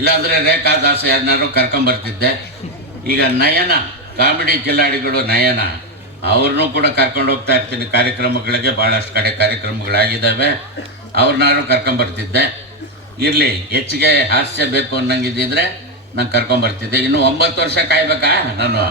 ಇಲ್ಲಾಂದರೆ ರೇಖಾ ದಾಸ್ ಯಾರನ್ನಾರು ಕರ್ಕೊಂಬರ್ತಿದ್ದೆ. ಈಗ ನಯನ, ಕಾಮಿಡಿ ಕಿಲಾಡಿಗಳು ನಯನ, ಅವ್ರನ್ನೂ ಕೂಡ ಕರ್ಕೊಂಡು ಹೋಗ್ತಾ ಇರ್ತೀನಿ ಕಾರ್ಯಕ್ರಮಗಳಿಗೆ. ಭಾಳಷ್ಟು ಕಡೆ ಕಾರ್ಯಕ್ರಮಗಳಾಗಿದ್ದಾವೆ, ಅವ್ರನ್ನಾರು ಕರ್ಕೊಂಬರ್ತಿದ್ದೆ. ಇರಲಿ, ಹೆಚ್ಚಿಗೆ ಹಾಸ್ಯ ಬೇಕು ಅನ್ನಂಗಿದ್ದಿದ್ರೆ ನಾನು ಕರ್ಕೊಂಬರ್ತಿದ್ದೆ. ಇನ್ನು 9 ವರ್ಷ ಕಾಯ್ಬೇಕಾ ನಾನು?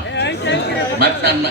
ಮತ್ತು ನನ್ನ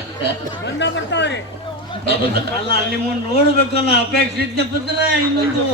ಅಲ್ಲ, ನಿಮ್ಮನ್ನು ನೋಡಬೇಕು ಅನ್ನೋ ಅಪೇಕ್ಷೆ ಇದ್ನಪ್ಪ. ಇನ್ನೊಂದು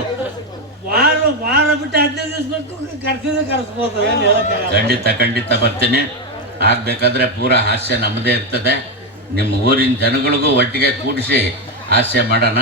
ವಾರ ಬಿಟ್ಟು 15 ದಿವಸ ಬೇಕು, ಕರೆಸ್ಬೋದು. ಖಂಡಿತ ಬರ್ತೀನಿ. ಆಗಬೇಕಾದ್ರೆ ಪೂರಾ ಹಾಸ್ಯ ನಮ್ಮದೇ ಇರ್ತದೆ. ನಿಮ್ಮ ಊರಿನ ಜನಗಳಿಗೂ ಒಟ್ಟಿಗೆ ಕೂಡಿಸಿ ಹಾಸ್ಯ ಮಾಡೋಣ.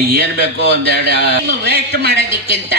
ಈಗ ಏನು ಬೇಕೋ 1-2 ವೇಸ್ಟ್ ಮಾಡೋದಕ್ಕಿಂತ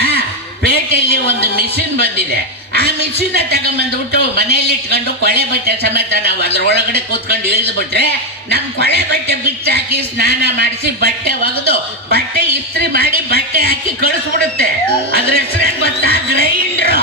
ಪೇಟೆಯಲ್ಲಿ ಒಂದು ಮಿಷಿನ್ ಬಂದಿದೆ. ಆ ಆ ಮಿಷಿನ ತಗೊಂಬಂದ್ಬಿಟ್ಟು ಮನೆಯಲ್ಲಿ ಇಟ್ಕೊಂಡು ಕೊಳೆ ಬಟ್ಟೆ ಸಮೇತ ನಾವು ಅದ್ರೊಳಗಡೆ ಕೂತ್ಕೊಂಡು ಇಳಿದು ಬಿಟ್ರೆ ನಮ್ ಕೊಳೆ ಬಟ್ಟೆ ಬಿಚ್ಚಾಕಿ ಸ್ನಾನ ಮಾಡಿಸಿ ಬಟ್ಟೆ ಒಗೆದು ಬಟ್ಟೆ ಇಸ್ತ್ರಿ ಮಾಡಿ ಬಟ್ಟೆ ಹಾಕಿ ಕಳಿಸ್ಬಿಡುತ್ತೆ. ಅದ್ರ ಹೆಸರೇ ಗೊತ್ತಾ? ಗ್ರೈಂಡ್ರು.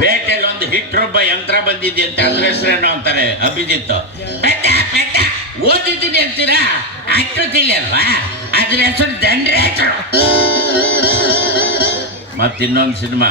ಪೇಟೆಲ್ ಒಂದು ಹಿಟ್ರೊಬ್ಬ ಯಂತ್ರ ಬಂದಿದೆಯಂತೆ, ಅದ್ರ ಹೆಸರೇನೋ ಅಂತಾರೆ, ಅಭಿಜಿತ್ತು. ಪೆಟ್ಟ ಪೆಟ್ಟ ಓದಿದ್ದೀನಿ ಅಂತೀರಾ? ಅಷ್ಟು ತಿಳಿಯಲ್ವಾ? ಅದ್ರ ಹೆಸರು ಜನರೇಟರ್. ಮತ್ತಿನ್ನೊಂದು ಸಿನಿಮಾ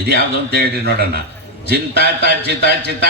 ಇದು ಯಾವ್ದು ಅಂತ ಹೇಳ್ರಿ ನೋಡೋಣ. ಚಿಂತಾತ ಚಿತ ಚಿತ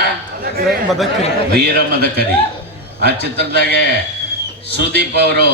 ವೀರ ಮದಕರಿ. ಆ ಚಿತ್ರದಾಗೆ ಸುದೀಪ್ ಅವರು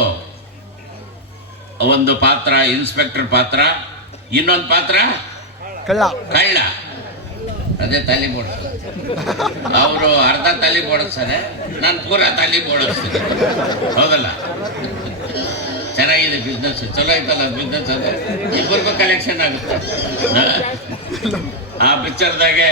ಒಂದು ಪಾತ್ರ ಇನ್ಸ್ಪೆಕ್ಟರ್ ಪಾತ್ರ, ಇನ್ನೊಂದು ಪಾತ್ರ ಕಳ್ಳ. ಅದೇ ತಲೆ ಬೋಡಿಸ್ತಾರೆ. ಅವರು ಅರ್ಧ ತಲೆ ಬೋಡಿಸ್ತಾರೆ, ನಾನು ಪೂರಾ ತಲೆ ಬೋಡಿಸ್ತೀನಿ. ಹೌದಲ್ಲ? ಚೆನ್ನಾಗಿದೆ ಬಿಸ್ನೆಸ್, ಚಲೋ ಐತಲ್ಲ ಬಿಸ್ನೆಸ್. ಅದು ಇಬ್ಬರಿಗೂ ಕಲೆಕ್ಷನ್ ಆಗುತ್ತೆ. ಆ ಪಿಕ್ಚರ್ದಾಗೆ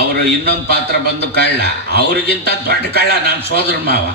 ಅವರು ಇನ್ನೊಂದು ಪಾತ್ರ ಬಂದು ಕಳ್ಳ, ಅವ್ರಿಗಿಂತ ದೊಡ್ಡ ಕಳ್ಳ ನಾನು ಸೋದರ ಮಾವ.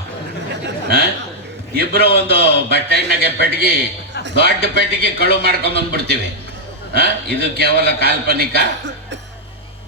ಇಬ್ಬರು ಒಂದು ಬಟ್ಟೆನಾಗೆ ಪೆಟ್ಟಿಗೆ, ದೊಡ್ಡ ಪೆಟ್ಟಿಗೆ ಕಳು ಮಾಡ್ಕೊಂಬಂದ್ಬಿಡ್ತೀವಿ. ಇದು ಕೇವಲ ಕಾಲ್ಪನಿಕ.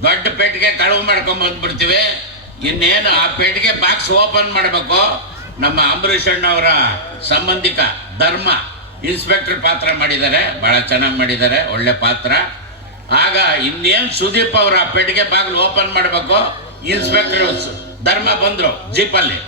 ದೊಡ್ಡ ಪೆಟ್ಟಿಗೆ ಕಳುವು ಮಾಡ್ಕೊಂಬಂದ್ಬಿಡ್ತೀವಿ. ಇನ್ನೇನು ಆ ಪೆಟ್ಟಿಗೆ ಬಾಕ್ಸ್ ಓಪನ್ ಮಾಡಬೇಕು. ನಮ್ಮ ಅಂಬರೀಷ್ ಅಣ್ಣವರ ಸಂಬಂಧಿಕ ಧರ್ಮ ಇನ್ಸ್ಪೆಕ್ಟರ್ ಪಾತ್ರ ಮಾಡಿದ್ದಾರೆ, ಬಹಳ ಚೆನ್ನಾಗಿ ಮಾಡಿದ್ದಾರೆ, ಒಳ್ಳೆ ಪಾತ್ರ. ಆಗ ಇನ್ನೇನು ಸುದೀಪ್ ಅವರ ಪೆಟ್ಟಿಗೆ ಬಾಗಿಲು ಓಪನ್ ಮಾಡಬೇಕು. ಇನ್ಸ್ಪೆಕ್ಟರ್ ಧರ್ಮ ಬಂದ್ರು ಜೀಪಲ್ಲಿ.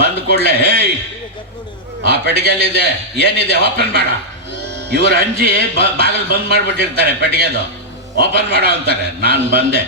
ಬಂದ ಕೂಡಲೇ ಹೇಯ್ ಆ ಪೆಟ್ಟಿಗೆಯಲ್ಲಿದೆ, ಏನಿದೆ ಓಪನ್ ಮಾಡ. ಇವ್ರು ಅಂಜಿ ಬಾಗಿಲು ಬಂದ್ ಮಾಡ್ಬಿಟ್ಟಿರ್ತಾರೆ, ಪೆಟ್ಟಿಗೆದು ಓಪನ್ ಮಾಡೋ ಅಂತಾರೆ. ನಾನು ಬಂದೆ.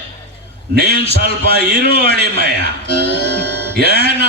ನೀನ್ ಸ್ವಲ್ಪ ಇರು ಅಳಿಮಯ್ಯ, ಏನ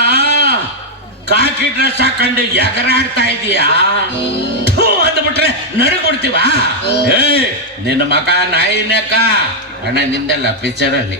ಕಾಕಿ ಡ್ರೆಸ್ ಹಾಕೊಂಡು ಎಗರಾಡ್ತಾ ಇದೀಯಾ ಅಂದ್ಬಿಟ್ರೆ ನಡುಕೊಡ್ತೀವ? ಏಯ್ ನಿನ್ನ ಮಕ ನಾಯಿನೇಕ. ಅಣ್ಣ ನಿಂದಲ್ಲ, ಪಿಕ್ಚರಲ್ಲಿ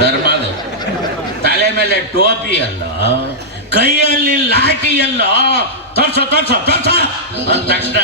ಧರ್ಮದು. ತಲೆ ಮೇಲೆ ಟೋಪಿ ಅಲ್ಲ, ಕೈಯಲ್ಲಿ ಲಾಠಿ ಅಲ್ಲ, ತೋರ್ಸೋ ತೋರ್ಸೋ ತೋರ್ಸೋ ಅಂದ ತಕ್ಷಣ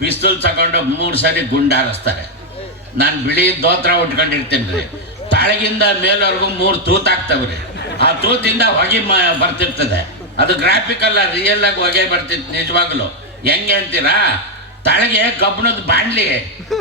ಪಿಸ್ತೂಲ್ ತಗೊಂಡು 3 ಸರಿ ಗುಂಡಾರಿಸ್ತಾರೆ. ನಾನು ಬಿಳಿ ದೋತ್ರ ಉಟ್ಕೊಂಡಿರ್ತೀನಿ ರೀ, ತಾಳಗಿಂದ ಮೇಲವರೆಗೂ 3 ತೂತಾಗ್ತವ್ರಿ. ಆ ತೂತಿಂದ ಹೊಗೆ ಬರ್ತಿರ್ತದೆ. ಅದು ಗ್ರಾಫಿಕ್ ಅಲ್ಲ, ರಿಯಲ್ ಆಗಿ ಹೊಗೆ ಬರ್ತಿತ್ತು ನಿಜವಾಗ್ಲು. ಹೆಂಗೆ ಅಂತೀರಾ? ತಳಗೆ ಕಬ್ಬಣದ ಬಾಣ್ಲಿ,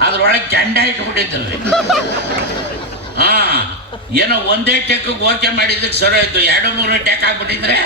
ಅದ್ರೊಳಗೆ ಕೆಂಡ ಇಟ್ಬಿಟ್ಟಿದ್ರಿ. ಹಾ, ಏನೋ ಒಂದೇ ಟೆಕ್ ಓಕೆ ಮಾಡಿದ್ದಕ್ಕೆ ಸರಿ ಆಯ್ತು. 2-3 ಟೆಕ್ ಆಗ್ಬಿಟ್ಟಿದ್ರೆ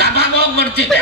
ಕಬಾಬ್ ಹೋಗ್ಬಿಡ್ತಿದ್ದೆ.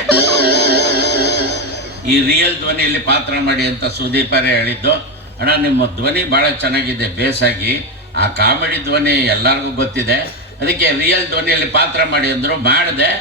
ಈ ರಿಯಲ್ ಧ್ವನಿಯಲ್ಲಿ ಪಾತ್ರ ಮಾಡಿ ಅಂತ ಸುದೀಪರೇ ಹೇಳಿದ್ದು. ಅಣ್ಣ ನಿಮ್ಮ ಧ್ವನಿ ಭಾಳ ಚೆನ್ನಾಗಿದೆ, ಬೇಸಾಗಿ. ಆ ಕಾಮಿಡಿ ಧ್ವನಿ ಎಲ್ಲರಿಗೂ ಗೊತ್ತಿದೆ, ಅದಕ್ಕೆ ರಿಯಲ್ ಧ್ವನಿಯಲ್ಲಿ ಪಾತ್ರ ಮಾಡಿ ಅಂದರು. ಮಾಡಿದೆ.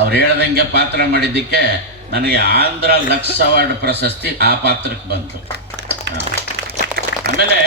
ಅವ್ರು ಹೇಳ್ದಂಗೆ ಪಾತ್ರ ಮಾಡಿದ್ದಕ್ಕೆ ನನಗೆ ಆಂಧ್ರ ಲಕ್ಸ್ ಅವಾರ್ಡ್ ಪ್ರಶಸ್ತಿ ಆ ಪಾತ್ರಕ್ಕೆ ಬಂತು. ಆಮೇಲೆ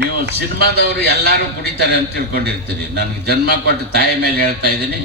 ನೀವು ಸಿನಿಮಾದವರು ಎಲ್ಲರೂ ಕುಡಿತಾರೆ ಅಂತ ತಿಳ್ಕೊಂಡಿರ್ತೀರಿ. ನನಗೆ ಜನ್ಮ ಕೊಟ್ಟು ತಾಯಿ ಮೇಲೆ ಹೇಳ್ತಾ ಇದ್ದೀನಿ,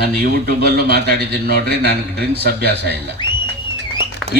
ನಾನು ಯೂಟ್ಯೂಬಲ್ಲೂ ಮಾತಾಡಿದ್ದೀನಿ ನೋಡ್ರಿ. ನನಗೆ ಡ್ರಿಂಕ್ಸ್ ಅಭ್ಯಾಸ ಇಲ್ಲ.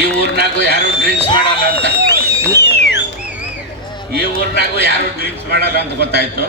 ಈ ಊರಿನಾಗೂ ಯಾರು ಡ್ರಿಂಕ್ಸ್ ಮಾಡಲ್ಲ ಅಂತ, ಈ ಊರಿನಾಗೂ ಯಾರು ಡ್ರಿಂಕ್ಸ್ ಮಾಡಲ್ಲ ಅಂತ ಗೊತ್ತಾಯ್ತು.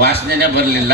ವಾಸನೆನೇ ಬರಲಿಲ್ಲ.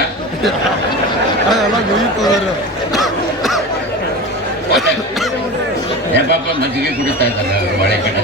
ಏ ಪಾಪ ಮಜ್ಜಿಗೆ ಕುಡಿತಾ ಇದ್ದಾರೆ ಒಳ್ಳೆ ಕಡೆ.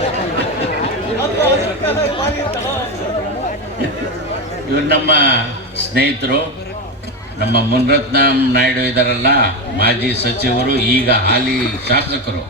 ಇವರು ನಮ್ಮ ಸ್ನೇಹಿತರು, ನಮ್ಮ ಮುನ್ರತ್ನಂ ನಾಯ್ಡು ಇದ್ದಾರಲ್ಲ, ಮಾಜಿ ಸಚಿವರು, ಈಗ ಹಾಲಿ ಶಾಸಕರು,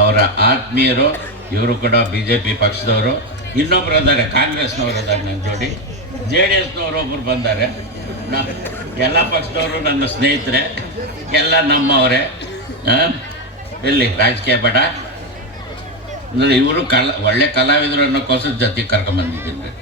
ಅವರ ಆತ್ಮೀಯರು. ಇವರು ಕೂಡ BJP ಪಕ್ಷದವರು. ಇನ್ನೊಬ್ರು ಅದಾರೆ, ಕಾಂಗ್ರೆಸ್ನವರು ಅದಾರೆ ನನ್ನ ಜೋಡಿ. JDSನವರು ಒಬ್ಬರು ಬಂದ್ದಾರೆ. ಎಲ್ಲ ಪಕ್ಷದವರು ನನ್ನ ಸ್ನೇಹಿತರೆ, ಎಲ್ಲ ನಮ್ಮವರೇ. ಎಲ್ಲಿ ರಾಜಕೀಯ ಬೇಡ ಅಂದರೆ ಇವರು ಒಳ್ಳೆ ಕಲಾವಿದರು ಅನ್ನೋಕ್ಕೋಸ್ಕರ ಜೊತೆಗೆ ಕರ್ಕೊಂಬಂದಿದ್ದೀನಿ ರೀ.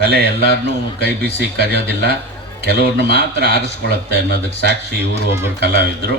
ಕಲೆ ಎಲ್ಲರನ್ನೂ ಕೈ ಬೀಸಿ ಕರೆಯೋದಿಲ್ಲ, ಕೆಲವ್ರನ್ನ ಮಾತ್ರ ಆರಿಸ್ಕೊಳ್ಳುತ್ತೆ ಅನ್ನೋದಕ್ಕೆ ಸಾಕ್ಷಿ ಇವರು ಒಬ್ಬರು ಕಲಾವಿದರು.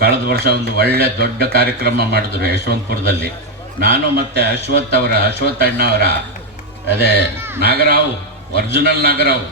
ಕಳೆದ ವರ್ಷ ಒಂದು ಒಳ್ಳೆ ದೊಡ್ಡ ಕಾರ್ಯಕ್ರಮ ಮಾಡಿದ್ರು ಯಶವಂತಪುರದಲ್ಲಿ. ನಾನು ಮತ್ತು ಅಶ್ವಥ್ ಅಣ್ಣ ಅವರ ಅದೇ ನಾಗರಾವ್, ಒರಿಜಿನಲ್ ನಾಗರಾವ್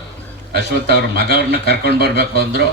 ಅಶ್ವಥ್ ಅವ್ರ ಮಗವ್ರನ್ನ ಕರ್ಕೊಂಡು ಬರಬೇಕು ಅಂದರು.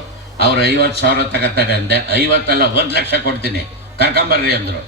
ಅವ್ರು 50,000 ತಗೋತಾರೆ ಅಂದೆ. 50 ಅಲ್ಲ, 1 ಲಕ್ಷ ಕೊಡ್ತೀನಿ, ಕರ್ಕೊಂಬರ್ರಿ ಅಂದರು.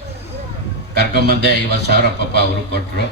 ಕರ್ಕೊಂಬಂದೆ. 50,000 ಪಾಪ ಅವರು ಕೊಟ್ಟರು.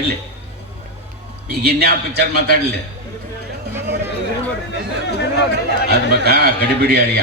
ಎಲ್ಲಿ ಈಗ ಇನ್ಯಾವ ಪಿಕ್ಚರ್ ಮಾತಾಡಲಿ? ಅದು ಬೇಕಾ? ಗಡಿಬಿಡಿ ಅಳಿಯ.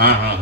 ಹಾಂ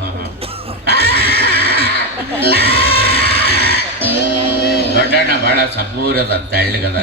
ದೊಡ್ಡಣ್ಣ ಭಾಳ ಸಪೂರದ ತೆಳ್ಳಗದ,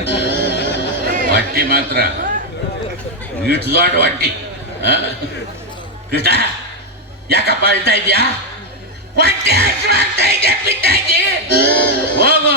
ಹೊಟ್ಟಿ ಮಾತ್ರ ಇಟ್ಟು ದೊಡ್ಡ ಹೊಟ್ಟಿ. ಕೃಷ್ಣ ಯಾಕಪ್ಪ ಅಳ್ತಾ ಇದೆಯಾ? ಹೊಟ್ಟೆ ಹಸಿವಾಗ್ತಾ ಇದೆ, ಬಿಟ್ಟಾಗಿ ಹೋಗು,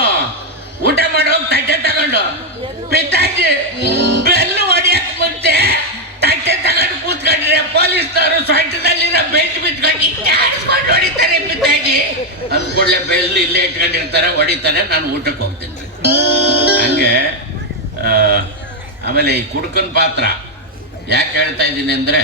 ಊಟ ಮಾಡೋಗಿ ತಟ್ಟೆ ತಗೊಂಡು ಪಿತಾಜಿ ಬೆಲ್ಲು ಹೊಡಿಯಕ್ ಮುಂಚೆ ತಟ್ಟೆ ತಗೊಂಡು ಕೂತ್ಕೊಂಡ್ರೆ ಪೊಲೀಸ್ನವರು ಸೊಂಟದಲ್ಲಿರೋ ಬೆಲ್ಟ್ ಬಿಟ್ಕೊಂಡು ಜಾಡಿಸ್ಕೊಂಡು ಹೊಡಿತಾರೆ ಪಿತಾಜಿ. ಅಂದ್ಕೊಳ್ಳೆ ಬೆಲ್ಲು ಇಲ್ಲೇ ಇಟ್ಕೊಂಡಿರ್ತಾರೆ, ಹೊಡಿತಾರೆ, ನಾನು ಊಟಕ್ಕೆ ಹೋಗ್ತೀನಿ. ಹಂಗೆ ಆಮೇಲೆ ಈ ಕುಡುಕನ ಪಾತ್ರ ಯಾಕೆ ಹೇಳ್ತಾ ಇದ್ದೀನಿ ಅಂದರೆ,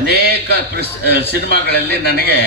ಅನೇಕ ಸಿನಿಮಾಗಳಲ್ಲಿ ನನಗೆ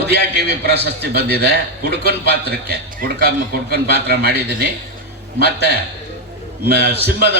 ಉದಯ ಟಿವಿ ಪ್ರಶಸ್ತಿ ಬಂದಿದೆ ಕುಡುಕನ ಪಾತ್ರಕ್ಕೆ. ಕುಡುಕನ ಪಾತ್ರ ಮಾಡಿದ್ದೀನಿ. ಮತ್ತು ಸಿಂಹದ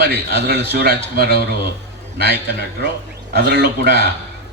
ಮರಿ ಅದರಲ್ಲಿ ಶಿವರಾಜ್ಕುಮಾರ್ ಅವರು ನಾಯಕ ನಟರು, ಅದರಲ್ಲೂ ಕೂಡ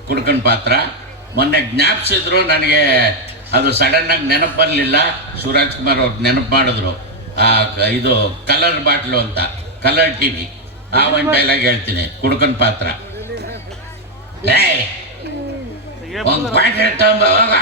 ಕುಡುಕನ ಪಾತ್ರ. ಮೊನ್ನೆ ಜ್ಞಾಪಿಸಿದ್ರು ನನಗೆ, ಅದು ಸಡನ್ನಾಗಿ ನೆನಪು ಬರಲಿಲ್ಲ. ಶಿವರಾಜ್ಕುಮಾರ್ ಅವ್ರು ನೆನಪು ಮಾಡಿದ್ರು. ಇದು ಕಲರ್ ಬಾಟ್ಲು ಅಂತ, ಕಲರ್ ಟಿವಿ, ಆ ಒಂದು ಡೈಲಾಗ್ ಹೇಳ್ತೀನಿ ಕುಡುಕನ ಪಾತ್ರ. ಒಂದು ಕ್ವಾರ್ಟರ್ ತಗೊಂಬ ಹೋಗ,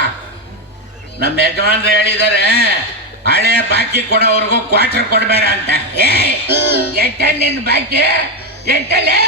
ನಮ್ಮ ಯಜಮಾನ್ರು ಹೇಳಿದ್ದಾರೆ ಹಳೆ ಬಾಕಿ ಕೊಡೋವರೆಗೂ ಕ್ವಾರ್ಟರ್ ಕೊಡಬೇಡ ಅಂತ. ಎಟ್ಟ ನಿನ್ನ ಬಾಕಿ ಎಟ್ಟಲೇ?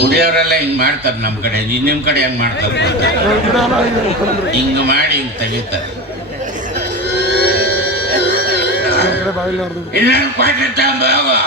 ಕುಡಿಯೋರೆಲ್ಲ ಹಿಂಗ್ ಮಾಡ್ತಾರೆ ನಮ್ಮ ಕಡೆ, ನಿಮ್ಮ ಕಡೆ ಹೆಂಗ್ ಮಾಡ್ತಾರೆ? ಹಿಂಗ ಮಾಡಿ ಹಿಂಗ್ ತೆಗಿತಾರೆ. ಇನ್ನೊಂದು ಕ್ವಾರ್ಟರ್ ತಗೊಂಬ ಹೋಗು.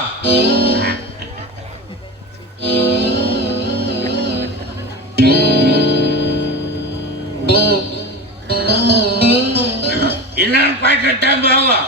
ಇನ್ನೊಂದು ಕ್ವಾರ್ಟರ್ ತಗೊಂಬ ಹೋಗು.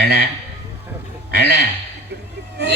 ಅಣ್ಣ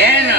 ಏನು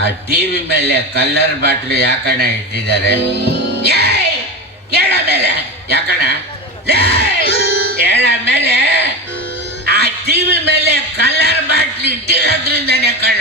ಆ ಟಿವಿ ಮೇಲೆ ಕಲ್ಲರ್ ಬಾಟ್ಲು ಯಾಕಣ್ಣ ಇಟ್ಟಿದ್ದಾರೆ? ಹೇಳ ಮೇಲೆ ಯಾಕಣ್ಣ? ಹೇಳ ಮೇಲೆ ಆ ಟಿವಿ ಮೇಲೆ ಕಲ್ಲರ್ ಬಾಟ್ಲು ಇಟ್ಟಿರೋದ್ರಿಂದನೇ ಕಣ,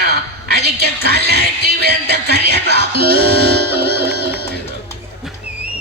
ಅದಕ್ಕೆ ಕಲ್ಲರ್ ಟಿವಿ ಅಂತ ಕರೆಯೋದು.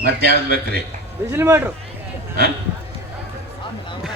ಮತ್ತೆ ಯಾವ್ದು ಬೇಕ್ರಿ?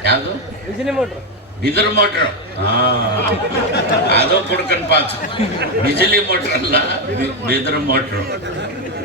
ಯಾವುದು? ಬಿದಿರು ಮೋಟ್ರು. ಅದು ಕುಡ್ಕನ್ ಪಾತ್ರ. ಬಿಜಿಲಿ ಮೋಟ್ರ್ ಅಲ್ಲ, ಬಿದಿರು ಮೋಟ್ರು.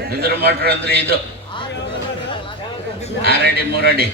ಬಿದಿರು ಮೋಟ್ರು ಅಂದ್ರೆ ಇದು 6 ಅಡಿ 3 ಅಡಿ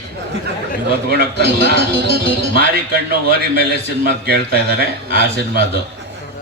ಹೊತ್ಕೊಂಡು ಹೋಗ್ತಾರಲ್ಲ. ಮಾರಿ ಕಣ್ಣು ಓರಿ ಮೇಲೆ ಸಿನಿಮಾ ಕೇಳ್ತಾ ಇದ್ದಾರೆ. ಆ ಸಿನಿಮಾದು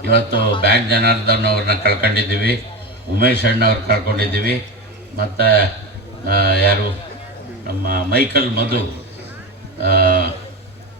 ಇವತ್ತು ಬ್ಯಾಂಕ್ ಜನಾರ್ದನ್ ಅವ್ರನ್ನ ಕಳ್ಕೊಂಡಿದ್ದೀವಿ, ಉಮೇಶ್ ಅಣ್ಣವ್ರು ಕಳ್ಕೊಂಡಿದ್ದೀವಿ, ಮತ್ತು ಯಾರು ನಮ್ಮ ಮೈಕಲ್ ಮಧು,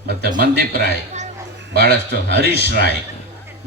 ಮತ್ತು ಮಂದೀಪ್ ರಾಯ್, ಭಾಳಷ್ಟು ಹರೀಶ್ ರಾಯ್,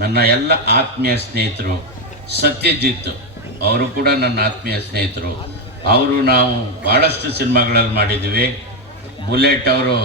ನನ್ನ ಎಲ್ಲ ಆತ್ಮೀಯ ಸ್ನೇಹಿತರು. ಸತ್ಯಜಿತ್ ಅವರು ಕೂಡ ನನ್ನ ಆತ್ಮೀಯ ಸ್ನೇಹಿತರು. ಅವರು ನಾವು ಭಾಳಷ್ಟು ಸಿನಿಮಾಗಳಲ್ಲಿ ಮಾಡಿದ್ದೀವಿ. ಬುಲೆಟ್ ಅವರು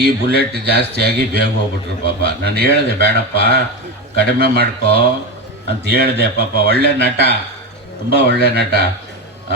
ಈ ಬುಲೆಟ್ ಜಾಸ್ತಿಯಾಗಿ ಬೇಗ ಹೋಗ್ಬಿಟ್ರು ಪಾಪ. ನಾನು ಹೇಳಿದೆ ಬೇಡಪ್ಪ ಕಡಿಮೆ ಮಾಡ್ಕೋ ಅಂತ ಹೇಳಿದೆ. ಪಾಪ ಒಳ್ಳೆ ನಟ, ತುಂಬ ಒಳ್ಳೆ ನಟ.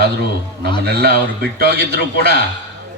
ಆದರೂ ನಮ್ಮನ್ನೆಲ್ಲ ಅವರು ಬಿಟ್ಟೋಗಿದ್ರು ಕೂಡ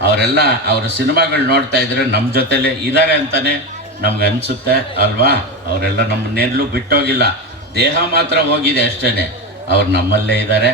ಅವರೆಲ್ಲ ಅವರ ಸಿನಿಮಾಗಳು ನೋಡ್ತಾ ಇದ್ರೆ ನಮ್ಮ ಜೊತೆಲೇ ಇದ್ದಾರೆ ಅಂತಲೇ ನಮ್ಗೆ ಅನಿಸುತ್ತೆ ಅಲ್ವಾ? ಅವರೆಲ್ಲ ನಮ್ಮನ್ನೆಲ್ಲೂ ಬಿಟ್ಟೋಗಿಲ್ಲ, ದೇಹ ಮಾತ್ರ ಹೋಗಿದೆ ಅಷ್ಟೇ. ಅವ್ರು ನಮ್ಮಲ್ಲೇ ಇದ್ದಾರೆ.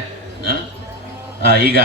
ಈಗ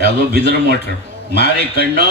ಯಾವುದೋ ಬಿದಿರು ಮೋಟ್ರು, ಮಾರಿ ಕಣ್ಣು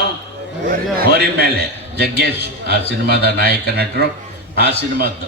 ಹೋರಿ ಮೇಲೆ, ಜಗ್ಗೇಶ್ ಆ ಸಿನಿಮಾದ ನಾಯಕ ನಟರು. ಆ ಸಿನಿಮಾದ್ದು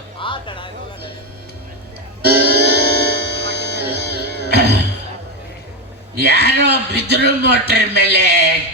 ಯಾರೋ ಬಿದಿರು ಮೋಟರ್ ಮೇಲೆ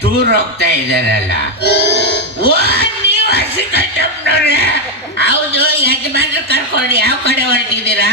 ಟೂರ್ ಹೋಗ್ತಾ ಇದ್ದಾರಲ್ಲ, ನೀವು ಹಸಿಕಟ್ಟವ್ರೆ? ಹೌದು, ಯಜಮಾನ್ರು ಕರ್ಕೊಂಡು ಯಾವ ಕಡೆ ಹೊರಟಿದ್ದೀರಾ?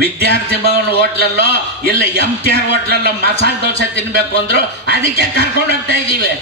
ವಿದ್ಯಾರ್ಥಿ ಭವನ್ ಹೋಟ್ಲಲ್ಲೋ ಇಲ್ಲ MTR ಹೋಟ್ಲಲ್ಲೋ ಮಸಾಲೆ ದೋಸೆ ತಿನ್ಬೇಕು ಅಂದ್ರು, ಅದಕ್ಕೆ ಕರ್ಕೊಂಡು ಹೋಗ್ತಾ ಇದ್ದೀವಿ.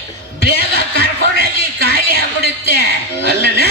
ಬೇಗ ಕರ್ಕೊಂಡೋಗಿ ಖಾಲಿ ಆಗ್ಬಿಡುತ್ತೆ. ಅಲ್ಲದೆ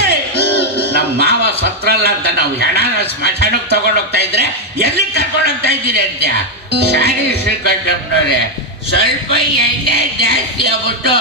ನಮ್ಮ ಮಾವ ಸತ್ರಲ್ಲ ಅಂತ ನಾವು ಹೆಣ ಸ್ಮಶಾನಕ್ಕೆ ತಗೊಂಡೋಗ್ತಾ ಇದ್ರೆ ಎಲ್ಲಿ ಕರ್ಕೊಂಡೋಗ್ತಾ ಇದ್ದೀರಿ ಅಂತ. ಶಾರಿ ಶ್ರೀಕಂಠಪ್ಪನವ್ರೆ, ಸ್ವಲ್ಪ ಎಣ್ಣೆ ಜಾಸ್ತಿ ಆಗ್ಬಿಟ್ಟು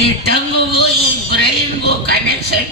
ಈ ಟಂಗಿಗೂ ಈ ಬ್ರೈನ್ಗೂ ಕನೆಕ್ಷನ್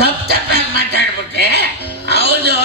ತಪ್ಪಾಗಿ ಮಾತಾಡ್ಬಿಟ್ಟೆ. ಹೌದು,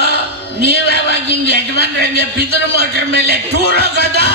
ನೀವ್ಯಾವಾಗ ಹಿಂಗೆ ಯಜಮಾನ್ರಂಗೆ ಬಿದಿರು ಮೋಟರ್ ಮೇಲೆ ಟೂರ್ ಹೋಗೋದು?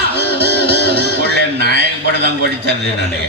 ಒಳ್ಳೆ ನಾಯಿಗೆ ಬಡ್ದಂಗೆ ಹೊಡಿತಾರ್ರಿ ನನಗೆ.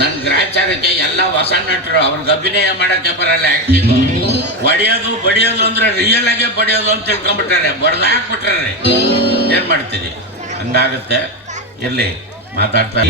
ನನ್ನ ಗ್ರಾಚಾರಕ್ಕೆ ಎಲ್ಲ ಹೊಸ ನಟರು, ಅವ್ರಿಗೆ ಅಭಿನಯ ಮಾಡೋಕ್ಕೆ ಬರಲ್ಲ, ಆ್ಯಕ್ಟಿಂಗು. ಹೊಡಿಯೋದು ಬಡಿಯೋದು ಅಂದರೆ ರಿಯಲ್ ಆಗೇ ಬಡಿಯೋದು ಅಂತ ತಿಳ್ಕೊಂಡ್ಬಿಟ್ಟಾರೆ, ಬಡ್ದಾಕ್ಬಿಟ್ರೆ ಏನು ಮಾಡ್ತೀರಿ? ಹಂಗಾಗುತ್ತೆ. ಇರಲಿ, ಮಾತಾಡ್ತಾ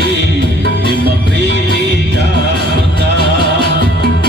ನಿಮ್ಮ ಪ್ರೀತಿ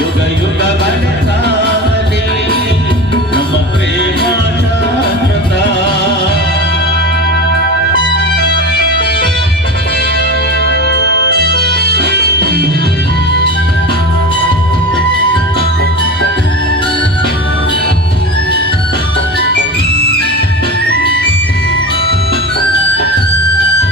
ಯುಗ ಯುಗ ನಮ್ಮ ಪ್ರೇಮ ಶಾಶ್ವತ.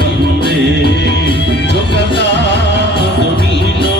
ಬಂದೆ ಸುಖದ ನೀನು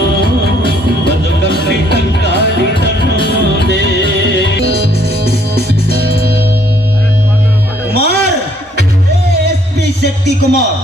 ಬದುಕಲ್ಲಿ ತಂಗಾಳಿ ತನ್ನೋದೆ ಕುಮಾರ್ SP ಶಕ್ತಿ ಕುಮಾರ್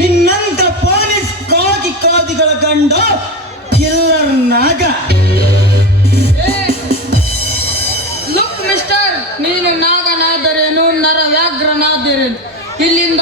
ನಿನ್ನಂತ ಪೊಲೀಸ್ ಕಾದಿಗಳ ಗಂಡ ಕಿಲ್ಲರ್ ನಾಗ. ಲುಕ್ ಮಿಸ್ಟರ್, ನೀನು ನಾಗನಾದರೇನು ನರವ್ಯಾಘ್ರನಾದರೇನು, ಇಲ್ಲಿಂದ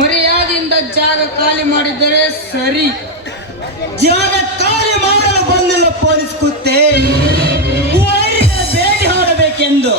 ಮರ್ಯಾದೆಯಿಂದ ಜಾಗ ಖಾಲಿ ಮಾಡಿದರೆ ಸರಿ. ಜಾಗ ಖಾಲಿ ಮಾಡಲು ಬಂದಿಲ್ಲ ಪೊಲೀಸ್ ಕುತ್ತೆ, ವೈರಿಗಳ ಬೇಡಿ ಹಾಡಬೇಕೆಂದು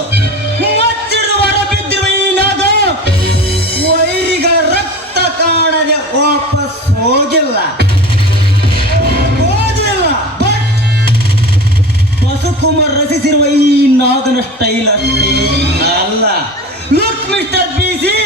ಮಚ್ಚಿಡಿದು ಹೊರಬಿದ್ದಿರುವ ಈ ನಾಗ ವೈರಿಗಳ ರಕ್ತ ಕಾಣದೆ ವಾಪಸ್ ಹೋಗಿಲ್ಲ, ಹೋಗಿಲ್ಲ. ಬಟ್ ಬಸಕುಮಾರ್ ರಚಿಸಿರುವ ಈ ನಾಗನ ಸ್ಟೈಲ್ ಅಷ್ಟೇ ಅಲ್ಲ. ಲುಕ್ ಮಿಸ್ಟರ್ ಬಿಸಿ,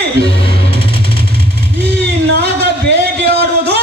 ಈ ನಾಗ ಬೇಟೆಯಾಡುವುದು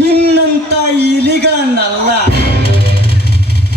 ನಿನ್ನಂತ ಇಲಿಗಳನ್ನಲ್ಲ,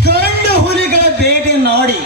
ಗಂಡು ಹುಲಿಗಳ ಬೇಟೆ ನೋಡಿ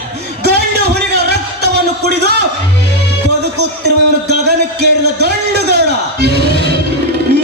ಗಂಡು ಹುಲಿಗಳ ರಕ್ತವನ್ನು ಕುಡಿದು ಬದುಕುತ್ತಿರುವವನು ಗಗನಕ್ಕೇರಿದ ಗಂಡುಗಳ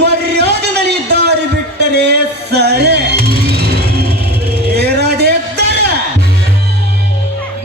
ಮರ್ಯಾದೆನಲ್ಲಿ ದಾರಿ ಬಿಟ್ಟರೆ ಸರಿ, ಇರದಿದ್ದರೆ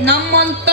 ನಮ್ಮಂತ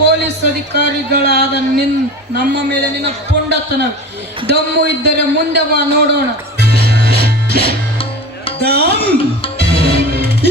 ಪೊಲೀಸ್ ಅಧಿಕಾರಿಗಳಾದ ನಮ್ಮ ಮೇಲೆ ನಿನ್ನ ಪುಂಡತನ ದಮ್ಮು ಇದ್ದರೆ ಮುಂದೆ ಬಾ ನೋಡೋಣ. ದಮ್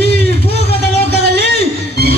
ಈ ಭೂಗತ ಲೋಕದಲ್ಲಿ ಈ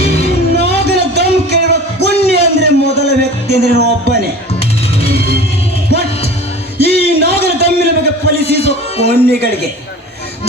ನಾಗನ ದಮ್ ಕೇಳುವ ಪುಣ್ಯ ಅಂದ್ರೆ ಮೊದಲ ವ್ಯಕ್ತಿ ಅಂದ್ರೆ ನೀನು ಒಬ್ಬನೇ. ಬಟ್ ಈ ನಾಗನ ದಮ್ಮಿನ ಬಗ್ಗೆ ಫಲಿಸಿಸುವ ಕೊನ್ನಿಗಳಿಗೆ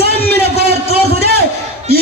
ದಮ್ಮಿನ ಬಲ ತೋರಿಸದೆ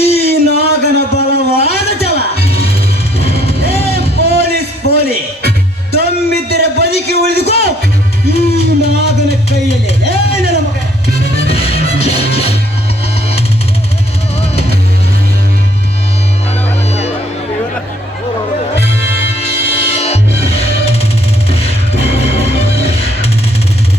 ಈ ನಾಗನ ಬಲವಾದ ಛಲ. ಪೋಲಿ ದಮ್ಮಿದ್ದರೆ ಬದುಕಿ ಉಳಿದುಕೋ ಈ ನಾಗನ ಕೈಯಲ್ಲಿ. ನನ್ನ ಮಗ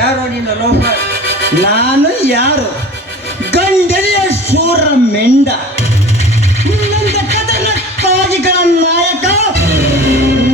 ಯಾರೋ ನಿನ್ನ ಲೋಕ, ನಾನು ಯಾರು? ಗಂಡಲಿಯ ಶೂರ ಮೆಂಡ, ನಿನ್ನಂತ ಕಥನಕ್ಕಾಗಿಗಳ ನಾಯಕ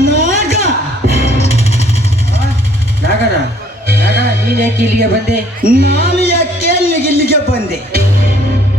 ನಾಗ. ನಾಗನ ನೀನ್ ಯಾಕೆ ಇಲ್ಲಿಗೆ ಬಂದೆ? ನಾನು ಯಾಕೆ ಇಲ್ಲಿಗೆ ಬಂದೆ?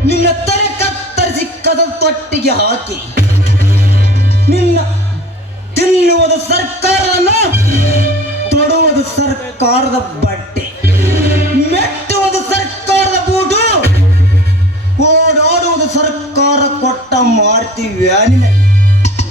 ನಿನ್ನ ತಲೆ ಕತ್ತರಿಸಿ ಕದ ತೊಟ್ಟಿಗೆ ಹಾಕಿ ನಿನ್ನ ತಿನ್ನುವುದು ಸರ್ಕಾರವನ್ನು, ತೊಡುವುದು ಸರ್ಕಾರದ ಬಟ್ಟೆ, ಮೆಟ್ಟುವುದು ಸರ್ಕಾರದ ಬೂಟು, ಓಡಾಡುವುದು ಸರ್ಕಾರ ಕೊಟ್ಟ ಮಾಡ್ತೀವಿ.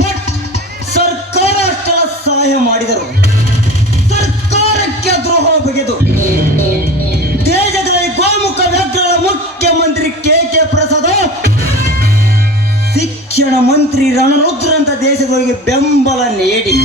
ಬಟ್ ಸರ್ಕಾರ ಅಷ್ಟೆಲ್ಲ ಸಹಾಯ ಮಾಡಿದರು, ಸರ್ಕಾರಕ್ಕೆ ದ್ರೋಹ ಬಗೆದು ದೇಶದಲ್ಲಿ ಗೋಮುಖ ವ್ಯಾಘ್ರಗಳ ಮುಖ್ಯಮಂತ್ರಿ KK ಪ್ರಸಾದ್, ಶಿಕ್ಷಣ ಮಂತ್ರಿ ರಣರುದ್ರಂತ ದೇಶಗಳಿಗೆ ಬೆಂಬಲ ನೀಡಿ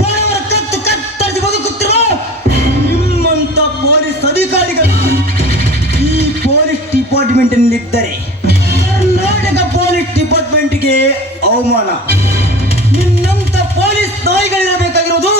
ಬಡವರ ಕತ್ತರಿಸಿ ಬದುಕುತ್ತಿರುವ ನಿಮ್ಮಂತ ಪೊಲೀಸ್ ಅಧಿಕಾರಿಗಳು ಈ ಪೊಲೀಸ್ ಡಿಪಾರ್ಟ್ಮೆಂಟ್ ನಲ್ಲಿದ್ದರೆ ಕರ್ನಾಟಕ ಪೊಲೀಸ್ ಡಿಪಾರ್ಟ್ಮೆಂಟ್ಗೆ ಅವಮಾನ. ನಿನ್ನಂತ ಪೊಲೀಸ್ ನಾಯಿಗಳಿರಬೇಕಾಗಿರೋದು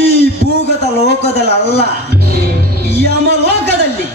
ಈ ಭೂಗತ ಲೋಕದಲ್ಲ, ಯಮಲೋಕದಲ್ಲಿ.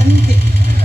ಅಂತೆ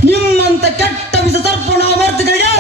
ನಿಮ್ಮಂತ ಕೆಟ್ಟ ವಿಷ ಸರ್ಪಣಾಮರ್ಥಗಳಿಗೆ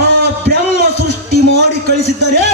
ಆ ಬ್ರಹ್ಮ ಸೃಷ್ಟಿ ಮಾಡಿ ಕಳಿಸಿದ್ದಾರೆ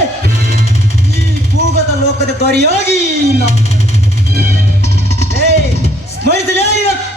ಈ ಭೂಗತ ಲೋಕದ ದೊರೆಯಾಗಿ. ಸ್ಮರಿಸಲೇ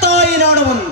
ತಾಯಿ ನಾಡವನ್ನು.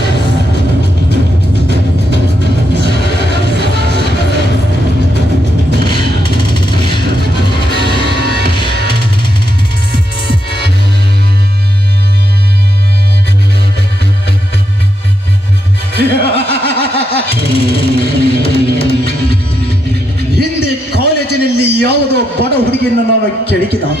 ಬಡ ಹುಡುಗಿಯನ್ನು ನಾನು ಕೆಣಕಿದಾಗ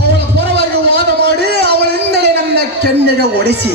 ಅವಳ ಪರವಾಗಿ ವಾದ ಮಾಡಿ ಅವಳಿಂದಲೇ ನನ್ನ ಕೆನ್ನೆಗೆ ಒಡೆಸಿ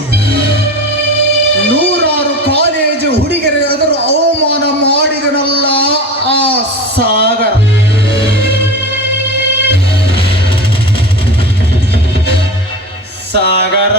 ನೂರಾರು ಕಾಲೇಜು ಹುಡುಗರ ಎದುರು ಅವಮಾನ ಮಾಡಿದನಲ್ಲ ಆ ಸಾಗರ. ಸಾಗರ,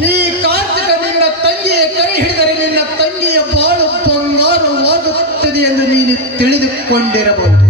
ನೀ ಕಾರ್ತಿಕ ನಿನ್ನ ತಂಗಿಯ ಕೈ ಹಿಡಿದರೆ ನಿನ್ನ ತಂಗಿಯ ಬಾಳು ಬಂಗಾರವಾಗುತ್ತದೆ ಎಂದು ನೀನು ತಿಳಿದುಕೊಂಡಿರಬಹುದು.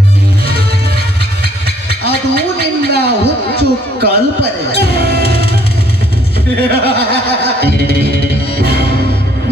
ಅದು ನಿನ್ನ ಹುಚ್ಚು ಕಲ್ಪನೆ.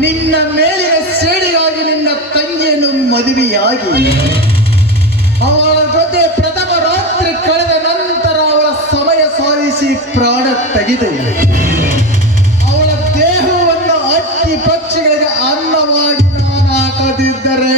ನಿನ್ನ ಮೇಲಿನ ಸೇಡಿಗಾಗಿ ನಿನ್ನ ತಂಗಿಯನ್ನು ಮದುವೆಯಾಗಿ ಅವಳ ಜೊತೆ ಪ್ರಥಮ ರಾತ್ರಿ ಕಳೆದ ನಂತರ ಅವಳ ಸಮಯ ಸಾಧಿಸಿ ಪ್ರಾಣ ತೆಗೆದು ಅವಳ ದೇಹವನ್ನು ಹಕ್ಕಿ ಪಕ್ಷಿಗಳಿಗೆ ಅನ್ನವಾಗಿ ನಾನು ಹಾಕದಿದ್ದರೆ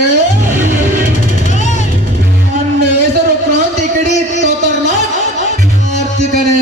ನನ್ನ ಹೆಸರು ಕ್ರಾಂತಿ ಕಿಡಿ ತೋತರ್ನಾಥ್ ಕಾರ್ತಿಕನೇ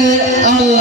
ಅಲ್ಲ.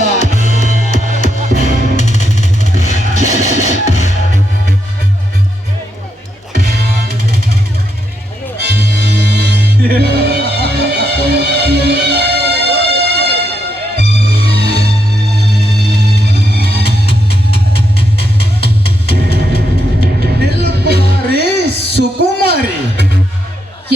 ನಿಲ್ಲುಕುಮಾರಿ, ಸುಕುಮಾರಿ,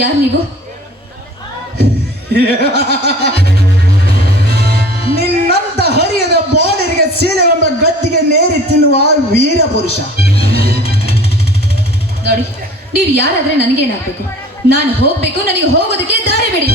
ಯಾರು ನೀವು? ನಿನ್ನಂತ ಹರಿಯದ ಬಾಲರಿಗೆ ಸೀಲೆಗೊಂಡ ಗದ್ದಿಗೆ ನೇರಿ ತಿನ್ನುವ ವೀರ ಪುರುಷ. ನೋಡಿ, ನೀವು ಯಾರಾದ್ರೆ ನನಗೇನಾಗ್ಬೇಕು? ನಾನು ಹೋಗ್ಬೇಕು, ನನಗೆ ಹೋಗೋದಕ್ಕೆ ದಾರಿ ಬಿಡಿ.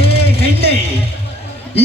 ಏ ಹೆಣ್ಣೆ,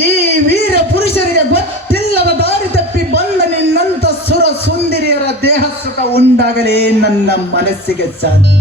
ಈ ವೀರ ಪುರುಷರಿಗೆ ಗೊತ್ತಿಲ್ಲದ ದಾರಿ ತಪ್ಪಿ ಬಂದ ನಿನ್ನಂತ ಸುರ ಸುಂದರಿಯರ ದೇಹ ಸುಖ ಉಂಡಾಗಲೇ ನನ್ನ ಮನಸ್ಸಿಗೆ ಸಾಧ್ಯ.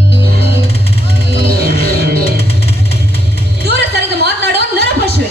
ದೂರ ಸರಿದು ಮಾತನಾಡೋ ನರಪಶುವೆ.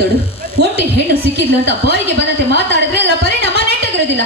ನೋಡು, ಒಂಟಿ ಹೆಣ್ಣು ಸಿಕ್ಕಿದ್ಲು ಅಂತ ಬಾಯಿಗೆ ಬಂದಂತೆ ಮಾತಾಡಿದ್ರೆ ಅದರ ಪರಿಣಾಮ ನೆಟ್ಟಗಿರೋದಿಲ್ಲ.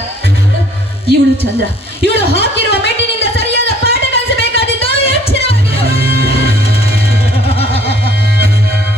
ಇವಳು ಚಂದ್ರ, ಇವಳು ಹಾಕಿರುವ ಮೆಟ್ಟಿನಿಂದ ಸರಿಯಾದ ಪಾಠ ಕಲಿಸಬೇಕಾದಿದ್ದು ಎಚ್ಚರವಾಗಿರು.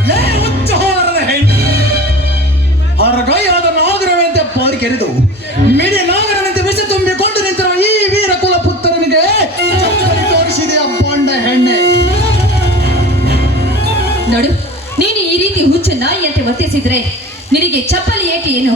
ಲೇ ಹುಚ್ಚ ಹೋರದ ಹೆಣ್ಣು, ಹೊರಗೈಯಾದ ನಾಗರವಂತೆ ಬಾರಿ ಕೆರೆದು ಮಿಡಿ ನಾಗರನಂತೆ ವಿಷ ತುಂಬಿಕೊಂಡು ನಿಂತಿರುವ ಈ ವೀರ ಕುಲ ಪುತ್ರನಿಗೆ ಚಪ್ಪಲಿ ತೋರಿಸಿದೆಯ ಬಾಂಡ ಹೆಣ್ಣೆ. ನೋಡು, ನೀನು ಈ ರೀತಿ ಹುಚ್ಚು ನಾಯಿಯಂತೆ ವರ್ತಿಸಿದ್ರೆ ನಿನಗೆ ಚಪ್ಪಲಿ ಏಕೆ ಏನು?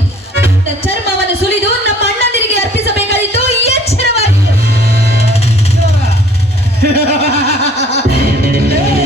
ಚರ್ಮವನ್ನು ಸುಲಿದು ನಮ್ಮ ಅಣ್ಣಂದಿರಿಗೆ ಅರ್ಪಿಸಬೇಕಾದಿದ್ದು ಎಚ್ಚರವಾಗಿರು.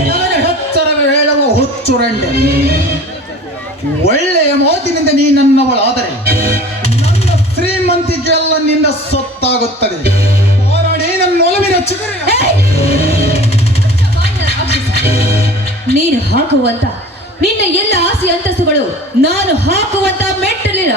ನನಗೆ ಎಚ್ಚರವೇ ಹೇಳುವ ಹುಚ್ಚುರಂಡೆ. ಒಳ್ಳೆಯ ಮಾತಿನಿಂದ ನೀ ನನ್ನವಳಾದರೆ ನನ್ನ ಶ್ರೀಮಂತಿಕೆಲ್ಲ ನಿನ್ನ ಸೊತ್ತಾಗುತ್ತದೆ. ಹೋರಾಡಿ ನನ್ನ ಒಲವಿನ ಚಿಗುರೆ. ನೀನು ಹಾಕುವಂತ ನಿನ್ನ ಎಲ್ಲ ಆಸೆ ಅಂತಸ್ತುಗಳು ನಾನು ಹಾಕುವಂತ ಮೆಟ್ಟಲಿನ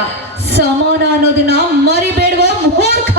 ಸಮಾನ ಅನ್ನೋದನ್ನ ಮರಿಬೇಡುವ ಮೂರ್ಖ.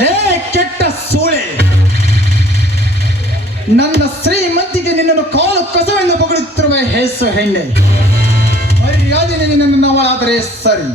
ಲೇ ಕೆಟ್ಟ ಸೂಳೆ, ನನ್ನ ಶ್ರೀಮಂತಿಗೆ ನಿನ್ನನ್ನು ಕಾಲು ಕಸವೆಂದು ಬಗಳುತ್ತಿರುವ ಹೇಸು ಹೆಣ್ಣೆ. ಮರ್ಯಾದೆ ನಿನ್ನವಳಾದರೆ ಸರಿ,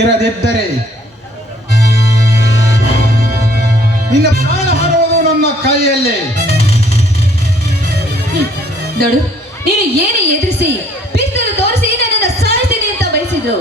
ಇರದಿದ್ದರೆ ನಿನ್ನ ಪ್ರಾಣ ಹಾರುವುದು ನನ್ನ ಕೈಯಲ್ಲಿ. ನೋಡು, ನೀನು ಏನೇ ಎದುರಿಸಿ ಪಿಸ್ತೂಲು ತೋರಿಸಿ ನನ್ನನ್ನು ಸಾಯಿಸ್ತೀನಿ ಅಂತ ಬಯಸಿದ್ರು,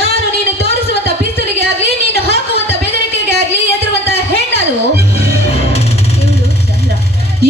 ನಾನು ನೀನು ತೋರಿಸುವಂತ ಪಿಸ್ತೂಲಿಗೆ ಆಗ್ಲಿ, ನೀನು ಹಾಕುವಂತ ಬೆದರಿಕೆಗೆ ಆಗ್ಲಿ ಎದುರುವಂತ ಹೆಣ್ಣದು. ಇವಳು ಚಂದ್ರ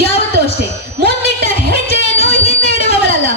ಯಾವತ್ತೂ ಅಷ್ಟೇ ಮುಂದಿಟ್ಟ ಹೆಜ್ಜೆಯನ್ನು ಹಿಂದೆ ಇಡುವವಳಲ್ಲ.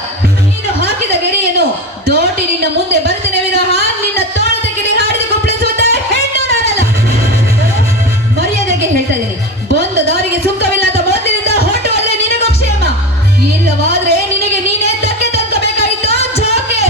ನೀನು ಹಾಕಿದ ಗೆರೆಯನ್ನು ದೋಟಿ ನಿನ್ನ ಮುಂದೆ ಬರುತ್ತೇನೆ ವಿನಃ ನಿನ್ನ ತೋಳದ ಗಿರಿ ಹಾಡಿದ ಕುಪ್ಪಳಿಸುವಂತ ಹೆಣ್ಣು ನಾನಲ್ಲ. ಮರ್ಯಾದೆಗೆ ಹೇಳ್ತಾ ಇದ್ದೀನಿ, ಬಂದ ದಾರಿಗೆ ಸುಂಕವಿಲ್ಲ ಅಂತ ಮೊದಲಿನಿಂದ ಹೊರಟುವಲ್ಲೇ ನಿನಗೂ ಕ್ಷೇಮ. ಇಲ್ಲವಾದ್ರೆ ನಿನಗೆ ನೀನೇ ಧಕ್ಕೆ ತಂದ್ಕೋಬೇಕಾಗಿತ್ತು ಜೋಕೆ.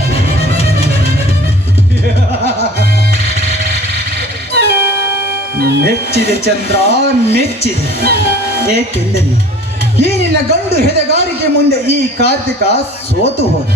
ಮೆಚ್ಚಿದೆ ಚಂದ್ರ, ಮೆಚ್ಚಿದೆ. ಏಕೆಂದರೆ ಈ ನಿನ್ನ ಗಂಡು ಹೆದೆಗಾರಿಕೆ ಮುಂದೆ ಈ ಕಾರ್ತಿಕ ಸೋತು ಹೋದ.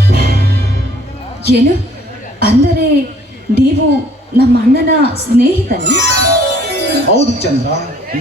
ಏನು ಅಂದರೆ ನೀವು ನಮ್ಮ ಅಣ್ಣನ ಸ್ನೇಹಿತನೇ? ಹೌದು ಚಂದ್ರ,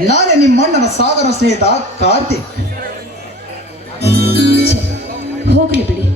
ನಾನೇ ನಿಮ್ಮಣ್ಣನ ಸಾಗರ ಸ್ನೇಹಿತ ಕಾರ್ತಿಕ್. ಛೆ, ಹೋಗ್ಲಿ ಬಿಡಿ.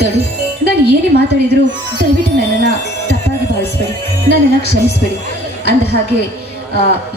ತಡಿ, ನಾನು ಏನೇ ಮಾತಾಡಿದ್ರು ದಯವಿಟ್ಟು ನನ್ನನ್ನು ತಪ್ಪಾಗಿ ಭಾವಿಸ್ಬೇಡಿ, ನನ್ನನ್ನು ಕ್ಷಮಿಸ್ಬೇಡಿ. ಅಂದ ಹಾಗೆ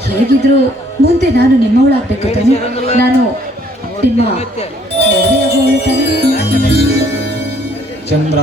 ಹೇಗಿದ್ರು ಮುಂದೆ ನಾನು ನಿಮ್ಮವಳಾಗಬೇಕು ತಾನೆ, ನಾನು ನಿಮ್ಮ ಮದುವೆಯಾಗುವವಳು ತಾನೆ. ಚಂದ್ರ,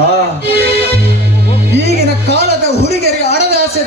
ಈಗಿನ ಕಾಲದ ಹುಡುಗರಿಗೆ ಹಣದ ಆಸೆ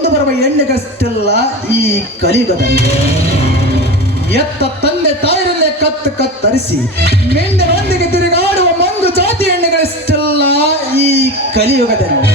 ಹುಡುಕಿಕೊಂಡು ಬರುವ ಹೆಣ್ಣಿಗಷ್ಟೆಲ್ಲ ಈ ಕಲಿಯುಗದಲ್ಲಿ ಎತ್ತ ತಂದೆ ತಾಯಿರಲ್ಲೇ ಕತ್ತರಿಸಿ ಮೆಂಡರೊಂದಿಗೆ ತಿರುಗಾಡುವ ಮಂಗು ಜಾತಿ ಹೆಣ್ಣುಗಳಷ್ಟೆಲ್ಲ ಈ ಕಲಿಯುಗದಲ್ಲಿ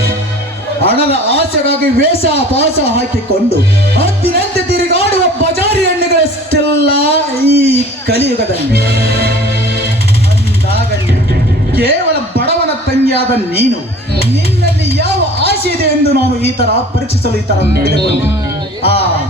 ಹಣದ ಆಸೆಗಾಗಿ ವೇಷ ಪಾಸ ಹಾಕಿಕೊಂಡು ಹದ್ದಿನಂತೆ ತಿರುಗಾಡುವ ಬಜಾರಿ ಹೆಣ್ಣುಗಳಷ್ಟೆಲ್ಲ ಈ ಕಲಿಯುಗದಲ್ಲಿ ಅಂದಾಗಲಿ ಕೇವಲ ಬಡವನ ತಂಗಿಯಾದ ನೀನು ನಿನ್ನಲ್ಲಿ ಯಾವ ಆಸೆ ಇದೆ ಎಂದು ನಾನು ಈ ತರ ಪರೀಕ್ಷಿಸಲು ಈ ತರ ನಡೆದುಕೊಂಡೆ.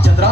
ಚಂದ್ರ,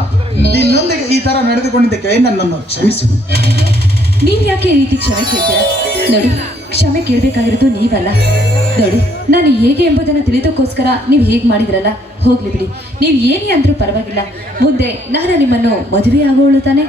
ನಿನ್ನೊಂದಿಗೆ ಈ ತರ ನಡೆದುಕೊಂಡಿದ್ದಕ್ಕೆ ನನ್ನನ್ನು ಕ್ಷಮಿಸು. ನೀವ್ ಯಾಕೆ ಈ ರೀತಿ ಕ್ಷಮೆ ಕೇಳ್ತೀರಾ? ನೋಡಿ, ಕ್ಷಮೆ ಕೇಳಬೇಕಾಗಿರೋದು ನೀವಲ್ಲ. ನೋಡಿ, ನಾನು ಹೇಗೆ ಎಂಬುದನ್ನು ತಿಳಿದಕ್ಕೋಸ್ಕರ ನೀವು ಹೇಗೆ ಮಾಡಿದ್ರಲ್ಲ, ಹೋಗ್ಲಿ ಬಿಡಿ. ನೀವು ಏನೇ ಅಂದ್ರೂ ಪರವಾಗಿಲ್ಲ. ಮುಂದೆ ನಾನು ನಿಮ್ಮನ್ನು ಮದುವೆ ಆಗೋಳು ತಾನೆ.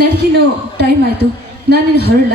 ನನಗಿನ್ನು ಟೈಮ್ ಆಯ್ತು, ನಾನಿನ್ನು ಹೊರಳ.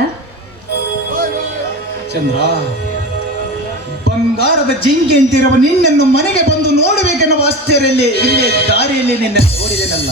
ಚಂದ್ರ, ಬಂಗಾರದ ಜಿಂಕೆ ಅಂತಿರುವ ನಿನ್ನನ್ನು ಮನೆಗೆ ಬಂದು ನೋಡಬೇಕೆನ್ನುವ ಆಶ್ಚರ್ಯಲ್ಲಿ ಇಲ್ಲೇ ದಾರಿಯಲ್ಲಿ ನಿನ್ನ ನೋಡಿದೆನಲ್ಲ,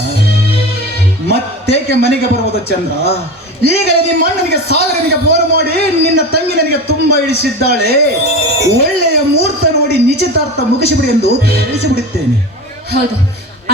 ಮತ್ತೇಕೆ ಮನೆಗೆ ಬರುವುದು ಚಂದ್ರ? ಈಗಲೇ ನಿಮ್ಮ ಅಣ್ಣನಿಗೆ ಸಾಗರನಿಗೆ ಫೋನ್ ಮಾಡಿ ನಿನ್ನ ತಂಗಿ ನನಗೆ ತುಂಬಾ ಇಳಿಸಿದ್ದಾಳೆ, ಒಳ್ಳೆಯ ಮುಹೂರ್ತ ನೋಡಿ ನಿಶ್ಚಿತಾರ್ಥ ಮುಗಿಸಿಬಿಡಿ ಎಂದು ತಿಳಿಸಿಬಿಡುತ್ತೇನೆ. ಹೌದು,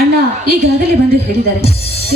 ಅಣ್ಣ ಈಗಾಗಲೇ ಬಂದು ಹೇಳಿದ್ದಾರೆ,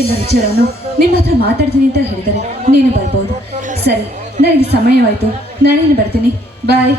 ಎಲ್ಲ ವಿಚಾರವನ್ನು ನಿಮ್ಮ ಹತ್ರ ಮಾತಾಡ್ತೀನಿ ಅಂತ ಹೇಳಿದ್ದಾರೆ. ನೀನು ಬರ್ಬೋದು. ಸರಿ, ನನಗೆ ಸಮಯವಾಯಿತು, ನಾನೇನು ಬರ್ತೀನಿ. ಬಾಯ್.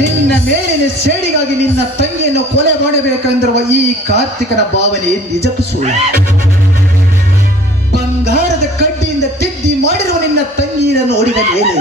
ನಿನ್ನ ಮೇಲಿನ ಸೇಡಿಗಾಗಿ ನಿನ್ನ ತಂಗಿಯನ್ನು ಕೊಲೆ ಮಾಡಬೇಕೆಂದಿರುವ ಈ ಕಾರ್ತಿಕನ ಭಾವನೆ ನಿಜಕ್ಕೂ ಸುಳ್ಳು. ಬಂಗಾರದ ಕಡ್ಡಿಯಿಂದ ತಿದ್ದಿ ಮಾಡಿರುವ ನಿನ್ನ ತಂಗಿಯನ್ನು ನೋಡಿದ ಮೇಲೆ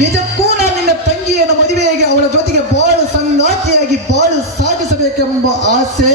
ನಿಜಕ್ಕೂ ನಾನು ನಿನ್ನ ತಂಗಿಯನ್ನು ಮದುವೆಯಾಗಿ ಅವಳ ಜೊತೆಗೆ ಬಾಳು ಸಂಗಾತಿಯಾಗಿ ಬಾಳು ಸಾಗಿಸಬೇಕೆಂಬ ಆಸೆ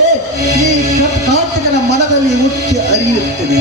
ಈ ಕಾರ್ತಿಕನ ಮನದಲ್ಲಿ ಉಕ್ಕಿ ಹರಿಯುತ್ತದೆ.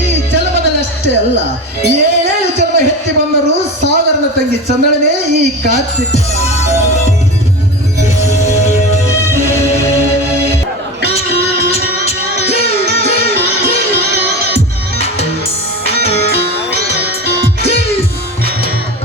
ಈ ಜನ್ಮದಲ್ಲಷ್ಟೇ ಅಲ್ಲ, 7 ಜನ್ಮ ಎತ್ತಿ ಬಂದರೂ ಸಾಗರನ ತಂಗಿ ಚಂದ್ರನೇ ಈ ಕಾರ್ತಿಕ.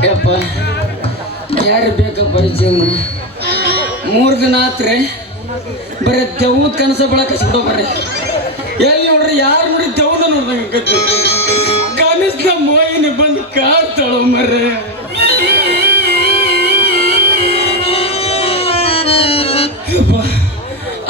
ಯಪ್ಪ, ಯಾರು ಬೇಕಪ್ಪ ಈ ಜೀವನ? 3 ದಿನ ಆತ್ರಿ ಬರೀ ದೆವ್ವದ ಕನಸ ಬೆಳಕ ಸಿಗೋ ಬರ್ರಿ. ಎಲ್ಲಿ ನೋಡ್ರಿ, ಯಾರು ನೋಡಿ ದೆವ್ವದ ನೋಡ್ದಂಗ ಕನಸ್ನ ಮೋಯಿನ ಬಂದು ಕಾಡ್ತಾಳ ಮರ್ರೆ.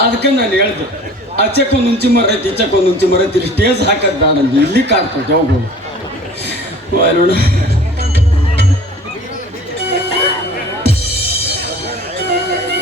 ಅದಕ್ಕೆ ನಾನು ಹೇಳ್ದೆ, ಆಚೆಕೊಂದು ಉಂಚಿ ಮರ ಐತಿ, ಈಚೆಕೊಂದು ಉಂಚಿ ಮರ ಐತಿ, ಸ್ಟೇಜ್ ಹಾಕದ್ ಬೇಡ ಅಂದು ಇಲ್ಲಿ ಕಾಡ್ತಾವ ಹೋಗ್ಬೋದು. ನೋಡ,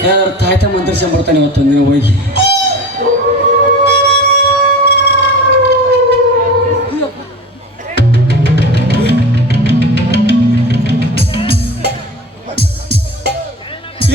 ಯಾರು ತಾಯ್ತ ಮಂತ್ರಿಸ್ಕೊಂಡ್ಬರ್ತಾನೆ ಇವತ್ತೊಂದಿನ ಹೋಗಿ.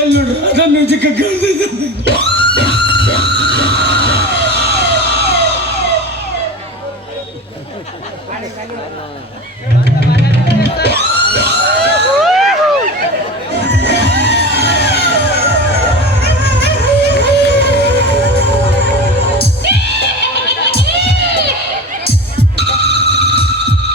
ಎಲ್ಲಿ ನೋಡ್ರಿ, ಅದ ಮ್ಯೂಸಿಕ್ ಕೇಳ್ತಿದ್ದೆ.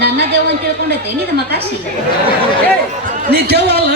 ನನ್ನ ದೇವ ಅಂತ ತಿಳ್ಕೊಂಡೈತೆ ನಿದ ಮಕಾಶಿ. ನೀ ದೇವ ಅಲ್ಲ,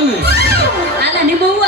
ಅಲ್ಲ ನಿಮ್ಮವ್ವ.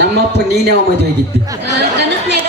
ನಮ್ಮಪ್ಪ ನೀನ್ ಯಾವ ಮದುವೆ ಆಗಿದ್ದಿ? ಕನಸ್ನ್ಯಾಗ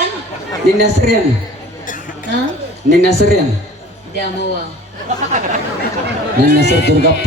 ನಿನ್ನ ಹೆಸರೇನು? ನಿನ್ನ ಹೆಸರೇನು? ದ್ಯಾಮವ್ವ. ನನ್ನ ಹೆಸರು ದುರ್ಗಪ್ಪ.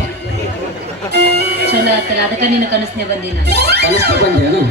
ಚಲೋ ಆತಲ್ಲ, ಅದಕ್ಕೆ ನಿನ್ನ ಕನಸ್ನ್ಯಾಗ ಬಂದಿನ. ಕನಸ್ನ ಬಂದೇನು?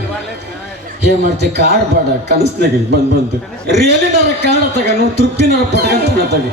ಏನ್ ಮಾಡ್ತೀವಿ, ಕಾಡ್ಬೇಡ ಕನಸ್ನಾಗ ಬಂದು ರಿಯಲಿನಾರ ಕಾಡ ತಗನು, ತೃಪ್ತಿನಾರ ಪಟ್ಕಂತ ತಗ.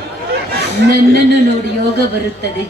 ನನ್ನನ್ನು ನೋಡಿ ಯೋಗ ಬರುತ್ತದೆ.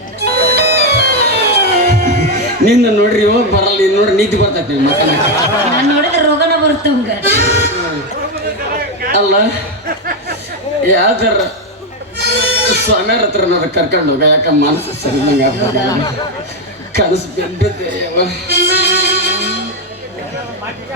ನಿನ್ನ ನೋಡ್ರಿ ಯೋಗ ಬರಲ್ಲ, ಇನ್ ನೋಡ್ರಿ ನೀತಿ ಬರ್ತೈತಿ. ನಾನು ನೋಡಿದ್ರೆ ರೋಗನ ಬರುತ್ತವಂಗ. ಅಲ್ಲ, ಯಾವ್ದಾರ ಸ್ವಾಮಿಯರ ಹತ್ರ ನೋಡ್ರಿ ಕರ್ಕೊಂಡು ಹೋಗ, ಯಾಕ ಮನಸ್ಸು ಸರಿ ಕನಸು ಬೆಂದಿದ್ದೆ.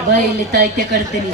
ಬಾ, ಇಲ್ಲಿ ತಾಯ್ತೆ ಕಡ್ತೀನಿ.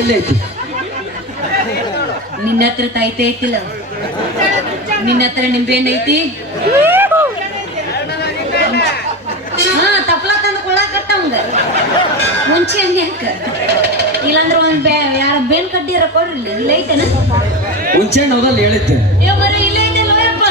ಎಲ್ಲೈತಿ? ನಿನ್ನ ಹತ್ರ ತಾಯ್ತೆ ಐತಿಲ್ಲ, ನಿನ್ನ ಹತ್ರ ನಿಂಬೆಹಣ್ಣು ಐತಿ. ಹಾ, ತಪ್ಲ ತಂದು ಕೊಳ್ಳಾಕತ್ತವಂಗ ಮುಂಚೆ ಹಂಗ್ಯಾಕ. ಇಲ್ಲಾಂದ್ರೆ ಒಂದ್ ಯಾರ ಬೇನ್ ಕಡ್ಡಿರ ಕೊಡ್ರಿ, ಇಲ್ಲ ಐತೆನ? ಹುಂಚೆ ಹಣ್ಣಲ್ಲಿ ಹೇಳಿದ್ದೆ. ಬರೀ ಇಲ್ಲ ಐತಲ್ವಪ್ಪ.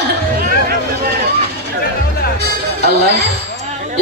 ಅಲ್ಲ,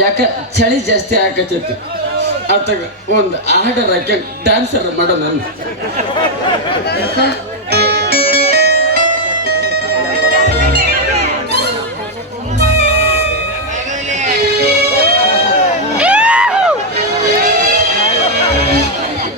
ಯಾಕ ಚಳಿ ಜಾಸ್ತಿ ಆಕತ್ತೈತಿ, ಅತ್ತಾಗ ಒಂದು ಆರ್ಡರ್ ಹಾಕಿ ಡ್ಯಾನ್ಸರ್ ಮಾಡೋ ನಾನು.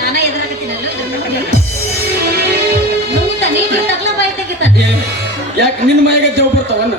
ನಾನ ಎದುರಾಗತ್ತೀನಲ್ಲ, ತಗ್ಲ ಬಾಯಿ ತೆಗಿತ. ಯಾಕೆ ನಿನ್ನ ಮನೆಗೆ ದೇವ್ ಬರ್ತಾವನ್ನ?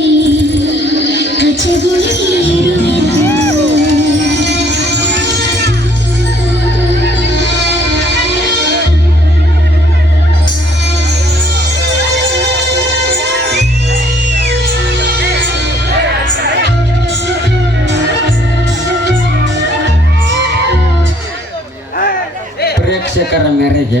ಪ್ರೇಕ್ಷಕರ ಮೇರೆಗೆ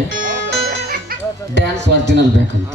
ಡ್ಯಾನ್ಸ್ ಒರಿಜಿನಲ್ ಬೇಕಂತ.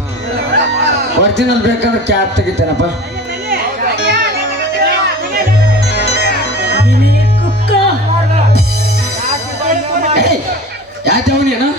ಒರಿಜಿನಲ್ ಬೇಕಂದ್ರೆ ಕ್ಯಾಪ್ ತೆಗಿತೇನಪ್ಪ. ಯಾಕೆ ಅವನೇನು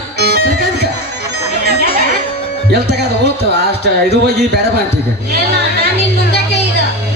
ಎಲ್ ತಗದ ಹೋಗ್ತ ಅಷ್ಟ ಇದು ಹೋಗಿ ಬೇರೆ ಬಾಂತಿಗ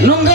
ನುಂಗ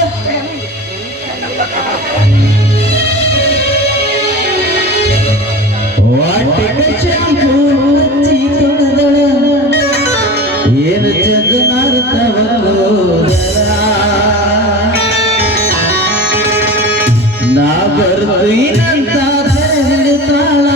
ಏನು ಜಗನಾರ್ಥವ ನಾ ಬರ್ತೀನಂತ ತಾಳ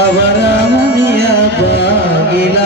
ಅವರ ಮನೆಯ ಬಾಗಿಲ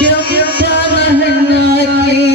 ಕೆಂಪನ ಹೆಣ್ಣಾಕಿ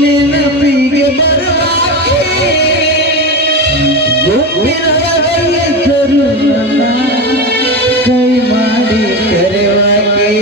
ನೆನಪಿಗೆ ಬರುವಾಕಿ ಗುಪ್ಪಿನವರು ನನ್ನ ಕೈ ಮಾಡಿ ಕರೆವಾಕಿ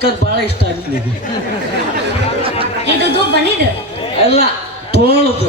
ಚಿಕ್ಕದ್ ಬಹಳ ಇಷ್ಟ ಆಗ್ತದೆ. ಇದು ಬನಿದು ಎಲ್ಲ ತೋಳದು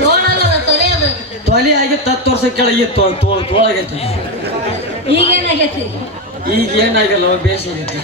ತೋಳಲ್ಲ ತೊಲೆಯದು. ತೊಲಿ ಆಗಿ 10 ವರ್ಷ ಕೆಳಗೆ ತೋಳಾಗೈತಿ. ಈಗೇನಾಗೈತಿ? ಈಗ ಏನಾಗಿಲ್ಲ, ಬೇಸಾಗೈತಿ.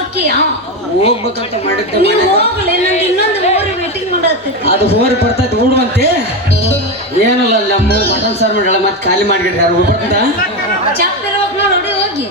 ಓಕೆ ಹೋಗ್ಬೇಕಂತ ಮಾಡಿದ್ದೆ ನೀವು ಮನೆಗೆ. ಹೋಗ್ಲಿ, ನಂದು ಇನ್ನೊಂದು ಊರು ಮೀಟಿಂಗ್ ಮಾಡತ್ತೆ. ಅದು ಹೋರಿ ಬರ್ತೈತಿ ಉಡುವಂತೆ. ಏನಲ್ಲ ನಮ್ಮ ಮಟನ್ ಸಾರು ಮಾಡಿ ಮತ್ತೆ ಖಾಲಿ ಮಾಡಿಡ್ರಿ. ಯಾರು ಬರ್ತದ ಚಪ್ಪ ಇರ್ಬೇಕು ನೋಡಿ, ಹೋಗಿ.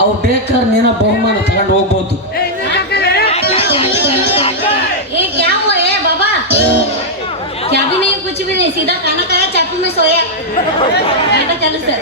ಅವು ಬೇಕಾದ್ರೆ ನೀನ ಬಹುಮಾನ ತಗೊಂಡು ಹೋಗ್ಬೋದು. ये क्या हुआ है बाबा? क्या भी नहीं, कुछ भी नहीं, सीधा खाना खाया, चाकू में सोया. ऐसा चलो सर.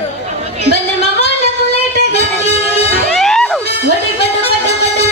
बंदर मामा ने बुलेट गाड़ी. बड़ी बड़ी बड़ी बड़ी.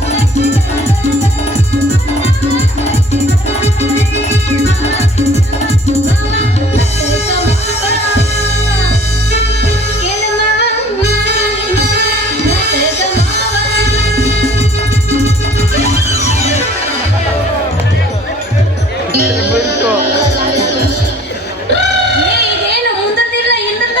ಇದೇನು ಮುಂದಿಲ್ಲ ಇಲ್ಲದ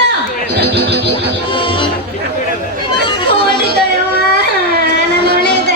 ಹೊಡಿತಯವ ನಮ್ಮ ಹೊಡಿತ.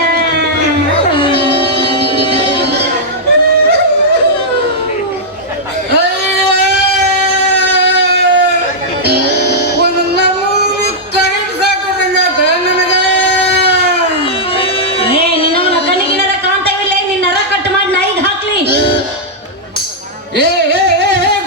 ನಿನ್ನ ಕಣ್ಣಿಗಿನರ ಕಾಣ್ತಾವಿಲ್ಲ, ನಿನ್ನರ ಕಟ್ ಮಾಡಿ ನಾಯಿಗೆ ಹಾಕ್ಲಿ.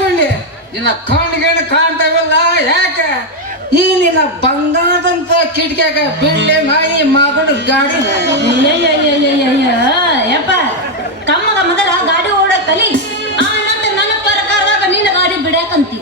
ಗುಂಡಿ ನಿನ್ನ ಕಣ್ಣಿಗೇನು ಕಾಣ್ತಾವಲ್ಲ, ಯಾಕೆ ಈ ನಿನ್ನ ಬಂಗಾರದಂತ ಕಿಟಕಿಯಾಗ ಬಿಡ್ಲೆ ನಾಯಿ ಮಗನ ಗಾಡಿ. ಯಪ್ಪ ಕಮ್ಮಗ ಮೊದಲ ಗಾಡಿ ಓಡಕ್ ಕಲಿ, ಆ ನಂತರ ನನ್ನ ಪ್ರಕಾರದಾಗ ನಿನ್ನ ಗಾಡಿ ಬಿಡಾಕಂತಿ.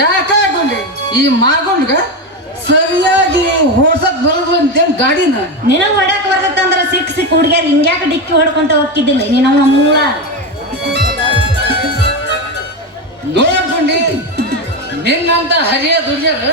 ಯಾಕ ಗುಂಡಿ ಈ ಮಗನ್ಗ ಸರಿಯಾಗಿ ಓಡ್ಸಕ್ ಬರೋದು ಅಂತೇನ್ ಗಾಡಿನ ನಿನಗ್ ಹೊಡ್ಯಾಕ ಬರ್ತಂದ್ರ ಸಿಕ್ ಸಿಕ್ ಹುಡ್ಗ್ಯಾರ ಹಿಂಗ್ಯಾಕ ಡಿಕ್ಕಿ ಹೊಡ್ಕೊಂತ ಹೋಗ್ತಿದ್ದಿಲ್ಲ ನೀನ್ ಅವನ ಮೂಲ. ನೋಡ್ಕೊಂಡಿ ನಿನ್ನಂತ ಹರಿಯ ದುರ್ಗ್ಯಾರ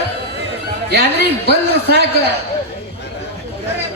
ಯಾದ್ರಿಗೆ ಬಂದ್ರ ಸಾಕ.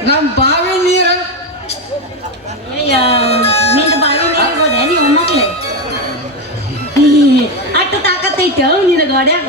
ನಮ್ ಬಾವಿ ನೀರ ನಿಂದ ಬಾವಿ ನೀರಿಗೆ ಹೋದೆ ನೀವು ಮಕ್ಳೆ. ಅಟ್ಟು ತಾಕತ್ತೈತಿ ನಿನ್ನ ಗಾಡ್ಯಾಗ.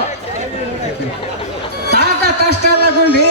ತಾಕ ಕಷ್ಟ ಅಲ್ಲ ಗುಂಡಿ,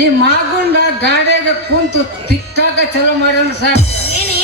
ಈ ಮಾಗುಂಡ ಗಾಡಿಯಾಗ ಕುಂತು ತಿಕ್ಕಾಕ ಚಲೋ ಮಾಡ್ಯಾನ ಸಾಕ.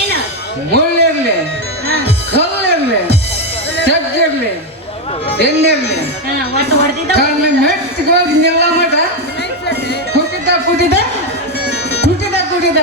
ಏನು ಮುಳ್ಳಿರ್ಲಿ, ಕಲ್ಲಿರ್ಲಿ, ತೆಗ್ಗಿರ್ಲಿ, ಎಣ್ಣಿರ್ಲಿ, ಒಟ್ಟು ಹೊಡೆದಿದ್ದ ಕಣ್ಣು ಮೆಟ್ಟಿಗೆ ಹೋಗಿ ನಿಲ್ಲ ಮಟ ಕುಟಿದ ಕುಟಿದ ಕುಟಿದ ಕುಟಿದ.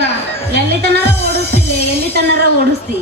ಎಲ್ಲಿ ತನರ ಓಡಿಸ್ತಿಲ್ಲ, ಎಲ್ಲಿ ತನರ ಓಡಿಸ್ತಿ.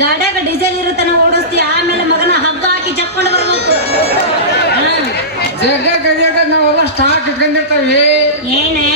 ಗಾಡ್ಯಾಗ ಡೀಸೆಲ್ ಇರುತ್ತನ ಓಡಿಸ್ತಿ, ಆಮೇಲೆ ಮಗನ ಹಗ್ಗ ಹಾಕಿ ಚಪ್ಕೊಂಡು ಬರ್ಬೇಕು. ಜಗ ಗಜಾಗ ನಾವೆಲ್ಲ ಸ್ಟಾಕ್ ಇಟ್ಕೊಂಡಿರ್ತಾವೆ. ಏನೇ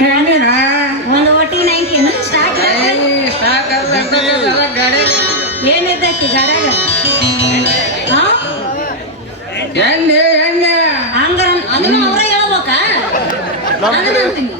ಹೆಣ್ಣಿನ ಒಂದು ಒಟ್ಟಿ 90 ಸ್ಟಾಕ್ ಸ್ಟಾಕ್ ಎಲ್ಲ ಗಾಡಿ ಏನಿದ್ದಕ್ಕೆ ಗಾಡ್ಯಾಗ ಎಣ್ಣೆ ಎಣ್ಣೆ ಹಂಗಾರ ಅದನ್ನು ಅವ್ರ ಹೇಳ್ಬೇಕ. ಅದನ್ನ ಅಂತೀನಿ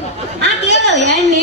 ಆ ಕೇಳ ಎಣ್ಣೆ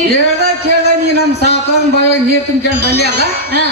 ಕೇಳ್ದ ನೀ ನಮ್ ಸಾಕಾರ ಬಾಯ ನೀರ್ ತುಂಬ್ಕೊಂಡ್ ಬಂದಿ ಅಲ್ಲ,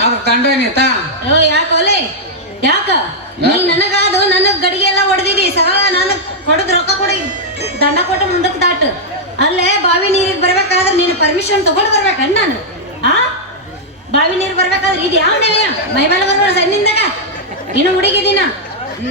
ಅದ ದಂಡ ನೀತ. ಯಾಕೋಲೆ ಯಾಕ ನೀ ನನಗಾದು ನನ್ನ ಗಡಿಗೆ ಎಲ್ಲ ಹೊಡೆದಿದಿ ಸರಳ. ನಾನು ಕೊಡದ್ ರೊಕ್ಕ ಕೊಡಿ, ದಂಡ ಕೊಟ್ಟು ಮುಂದಕ್ಕೆ ದಾಟು. ಅಲ್ಲೇ ಬಾವಿ ನೀರಿಗೆ ಬರ್ಬೇಕಾದ್ರೆ ನೀನು ಪರ್ಮಿಷನ್ ತಗೊಂಡು ಬರ್ಬೇಕಣ್ಣ ನಾನು. ಆ ಬಾವಿ ನೀರು ಬರ್ಬೇಕಾದ್ರೆ ಇದು ಯಾವ ನೆಲೆ ಮೈ ಮೇಲೆ ಬರ್ಬಾರ ಸಣ್ಣಿಂದಾಗ ಇನ್ನು ಹುಡುಗಿದಿನ.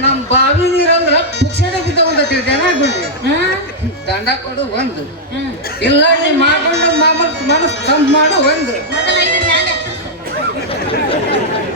ನಮ್ ಬಾವಿ ನೀರಂದ್ರ ಪುಕ್ಷಣೆ ಬಿದ್ದ ಒಂದು ದಂಡ ಕೊಡು ಒಂದು, ಇಲ್ಲ ನೀ ಮಾಡ್ಕೊಂಡು ಮನಸ್ ತಂಪ್ ಮಾಡು ಒಂದು,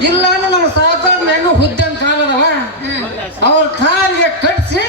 ಇಲ್ಲ ಅಂದ್ರೆ ನಮ್ಮ ಸಾಕಾರ ಹೆಂಗ ಹುದ್ದನ್ ಕಾಲದವ ಅವ್ರ ಕಾಲಿಗೆ ಕಟ್ಸಿ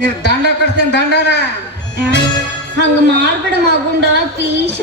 ನೀನು ದಂಡ ಕಟ್ತೀನಿ. ದಂಡನ ಹಂಗ ಮಾಡ್ಬೇಡ ಮಗುಂಡ ಪೀಶ.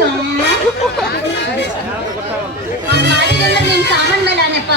ಮಾಡಿದ್ರೆ ನಿನ್ ಸಾಮಾನ್ ಮೇಲೆ ಆನೆಪ್ಪ.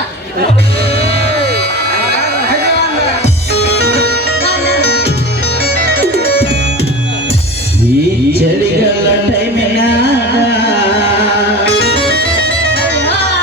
ಈ ಚಳಿಗಾಲ ಟೈಮಿನ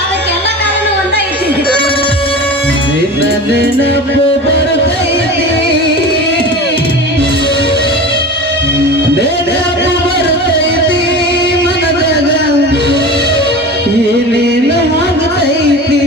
ಅದಕ್ಕೆಲ್ಲ ಕಾರಣ ಒಂದೈತಿ. ನಿನ್ನ ನೆನಪು ಬರ್ತೈತಿ, ನೆನಪು ಬರ್ತೈತಿ ಮನದಾಗ ಏನೇನು ಆಗ್ತೈತಿ.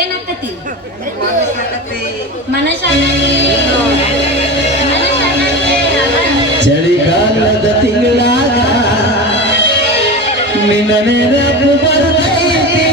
ಏನಾಕತಿ ಚಳಿ ಚಳಿಗಾಲದ ತಿಂಗಳಾಗ ನಿನ್ನ ನೆನಪು ಬರ್ತೈತಿ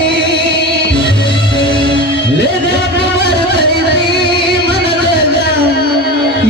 ನೆನಪು ಬರ್ತೈತಿ ಮನದಾಗ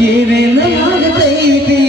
ಏನೇನು ಆಗತೈತಿ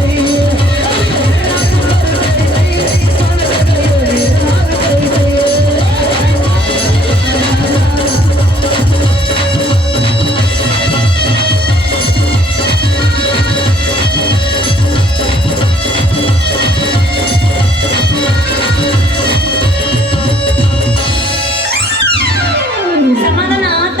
ಸಮಾಧಾನ ಆತ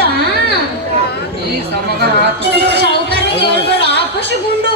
ಸಾವುಕಾರಿಗೆ ಹೇಳ್ಬೇಡ ಆಪಶಿ ಗುಂಡು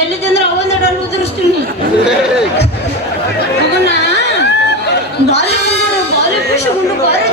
ಎಲ್ಲಿದ್ದಂದ್ರೆ ಅವಂದೆರಡು ಉದುರಿಸ್ತೀನಿ ಮಗನ ಬಾಲಿ ಗುಂಡು ಬಾಲಿ ಪಶು ಗುಂಡು ಬಾರಿ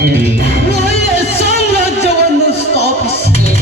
ಒಳ್ಳೆ ಸಾಮ್ರಾಜ್ಯವನ್ನು ಸ್ಥಾಪಿಸಿ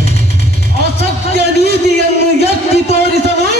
ಅಸತ್ಯ ನೀತಿಯನ್ನು ಎತ್ತಿ ತೋರಿಸಲು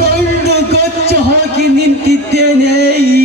ಗಂಡು ಗಚ್ಚು ಹಾಕಿ ನಿಂತಿದ್ದೇನೆ ಈ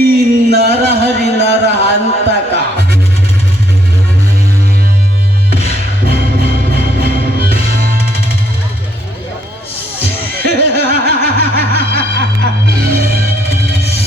ನರಹರಿ ನರಹಂತಕ.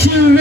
ಶಿವ,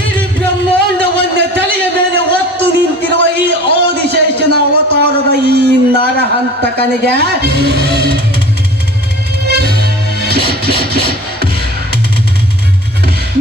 ಇಡೀ ಬ್ರಹ್ಮಾಂಡವನ್ನು ತಲೆಯ ಮೇಲೆ ಒತ್ತು ನಿಂತಿರುವ ಈ ಆದಿಶೇಷನ ಅವತಾರದ ಈ ನರಹಂತಕನಿಗೆ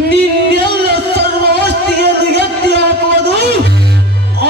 ನಿನ್ನೆಲ್ಲ ಸರ್ವಾಸ್ತಿಯನ್ನು ಎತ್ತಿ ಹಾಕುವುದು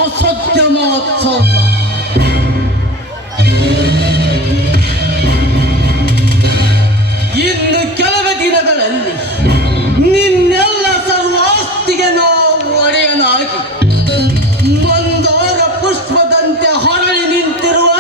ಅಸತ್ಯ ಮಾತ್ರ. ಇನ್ನು ಕೆಲವೇ ದಿನಗಳಲ್ಲಿ ನಿನ್ನೆಲ್ಲ ಸರ್ವಾಸ್ತಿಗೆ ನಾವು ಒಡೆಯನಾಗಿ ಮಂದಾರ ಪುಷ್ಪದಂತೆ ಹೊರಳಿ ನಿಂತಿರುವ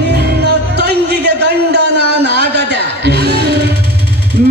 ನಿನ್ನ ತಂಗಿಗೆ ಗಂಡನಾಗದೆ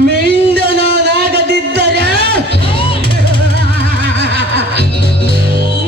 ಮೆಂಡನಾಗದಿದ್ದರೆ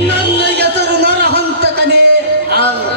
ನನ್ನ ಹೆಸರು ನರಹಂತಕನೇ ಅಲ್ಲ.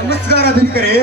ನಮಸ್ಕಾರ ಧನಿಕರೇ.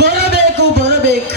ಬರಬೇಕು ಬರಬೇಕು.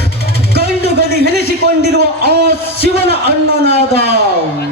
ಗಂಡು ಗದಿ ಹೆಣಿಸಿಕೊಂಡಿರುವ ಆ ಶಿವನ ಅಣ್ಣನಾದ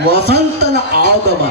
ವಸಂತನ ಆಗಮ.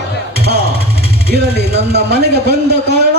ಇರಲಿ, ನನ್ನ ಮನೆಗೆ ಬಂದ ಕಾರಣ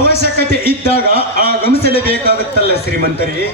ಅವಶ್ಯಕತೆ ಇದ್ದಾಗ ಆಗಮಿಸಲೇಬೇಕಾಗುತ್ತಲ್ಲ ಶ್ರೀಮಂತರೇ.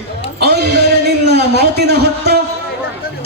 ಅಂದರೆ ನಿನ್ನ ಮಾತಿನ ಹೊತ್ತ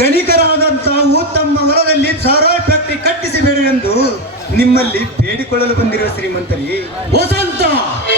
ಧನಿಕರಾದಂತಾವು ತಮ್ಮ ಹೊಲದಲ್ಲಿ ಸಾರಾಯಿ ಫ್ಯಾಕ್ಟರಿ ಕಟ್ಟಿಸಬೇಡಿ ಎಂದು ನಿಮ್ಮಲ್ಲಿ ಬೇಡಿಕೊಳ್ಳಲು ಬಂದಿರುವ ಶ್ರೀಮಂತರೇ. ವಸಂತ,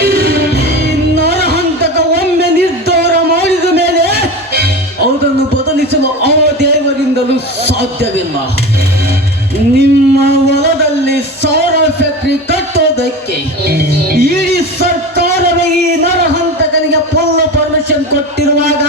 ಈ ನರಹಂತಕ ಒಮ್ಮೆ ನಿರ್ಧಾರ ಮಾಡಿದ ಮೇಲೆ ಅದನ್ನು ಬದಲಿಸಲು ಆ ದೇವರಿಂದಲೂ ಸಾಧ್ಯವಿಲ್ಲ. ನಿಮ್ಮ ಹೊಲದಲ್ಲಿ ಸಾರಾಯಿ ಫ್ಯಾಕ್ಟರಿ ಕಟ್ಟೋದಕ್ಕೆ ಇಡೀ ಸರ್ಕಾರವೇ ಈ ನರಹಂತಕನಿಗೆ ಫುಲ್ ಪರ್ಮಿಷನ್ ಕೊಟ್ಟಿರುವಾಗ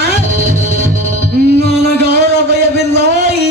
ನನಗಾರ ಭಯವಿಲ್ಲ ಈ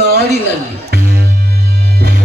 ನಾಡಿನಲ್ಲಿ.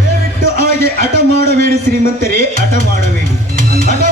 ದಯವಿಟ್ಟು ಹಾಗೆ ಹಠ ಮಾಡಬೇಡಿ ಶ್ರೀಮಂತರೇ, ಹಠ ಮಾಡಬೇಡಿ. ಹಠ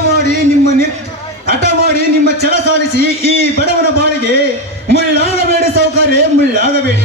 ಮಾಡಿ ನಿಮ್ಮ ಛಲ ಸಾಧಿಸಿ ಈ ಬಡವನ ಬಾಳಿಗೆ ಮುಳ್ಳಾಗಬೇಡಿ ಸೌಕರ್ಯ, ಮುಳ್ಳಾಗಬೇಡಿ.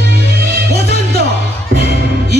ವಸಂತ,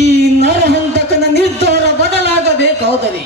ಈ ನರಹಂತಕನ ನಿರ್ಧಾರ ಬದಲಾಗಬೇಕಾದರೆ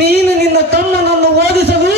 ನೀನು ನಿನ್ನ ತಮ್ಮನನ್ನು ಓದಿಸಲು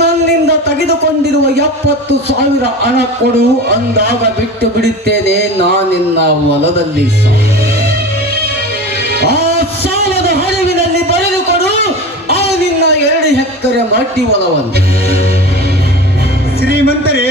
ನನ್ನಿಂದ ತೆಗೆದುಕೊಂಡಿರುವ 70,000 ಹಣ ಕೊಡು ಅಂದಾಗ ಬಿಟ್ಟು ಬಿಡುತ್ತೇನೆ ನಾನಿನ್ನ ಹೊಲದಲ್ಲಿ. ಆ ಸಾಲದ ಹರಿವಿನಲ್ಲಿ ಬರೆದುಕೊಡು ಆ ನಿನ್ನ 2 ಎಕರೆ ಮಡ್ಡಿ ಹೊಲವನ್ನು. ಶ್ರೀಮಂತರೇ,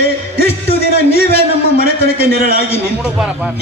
ಇಷ್ಟು ದಿನ ನೀವೇ ನಮ್ಮ ಮನೆತನಕ್ಕೆ ನೆರಳಾಗಿ ನಿಂತು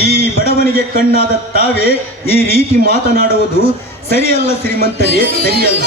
ಈ ಬಡವನಿಗೆ ಕಣ್ಣಾದ ತಾವೇ ಈ ರೀತಿ ಮಾತನಾಡುವುದು ಸರಿಯಲ್ಲ ಶ್ರೀಮಂತರೇ, ಸರಿಯಲ್ಲ.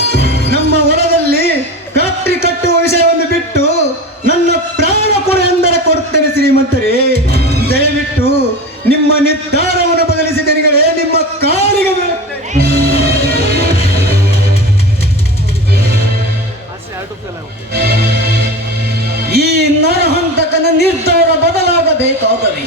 ನಮ್ಮ ಹೊಲದಲ್ಲಿ ಫ್ಯಾಕ್ಟರಿ ಕಟ್ಟುವ ವಿಷಯವನ್ನು ಬಿಟ್ಟು ನನ್ನ ಪ್ರಾಣ ಕೊಡು ಎಂದರೆ ಕೊಡ್ತೇನೆ ಶ್ರೀಮಂತರೇ. ದಯವಿಟ್ಟು ನಿಮ್ಮ ನಿರ್ಧಾರವನ್ನು ಬದಲಿಸಿ ಧನಿಗಳೇ, ನಿಮ್ಮ ಕಾಲಿಗೆ ಈ ನರಹಂತಕನ ನಿರ್ಧಾರ ಬದಲಾಗಬೇಕಾದರೆ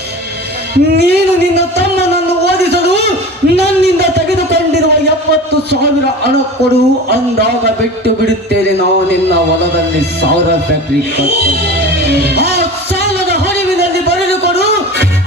ನೀನು ನಿನ್ನ ತಮ್ಮನನ್ನು ಓದಿಸಲು ನನ್ನಿಂದ ತೆಗೆದುಕೊಂಡಿರುವ 70,000 ಹಣ ಕೊಡು ಅಂದಾಗ ಬಿಟ್ಟು ಬಿಡುತ್ತೇನೆ ನಾವು ನಿನ್ನ ಹೊಲದಲ್ಲಿ ಸಾರಾಯಿ ಫ್ಯಾಕ್ಟರಿ ಕಟ್ಟು. ಆ ಸಾಲದ ಹರಿವಿನಲ್ಲಿ ಬರೆದುಕೊಡು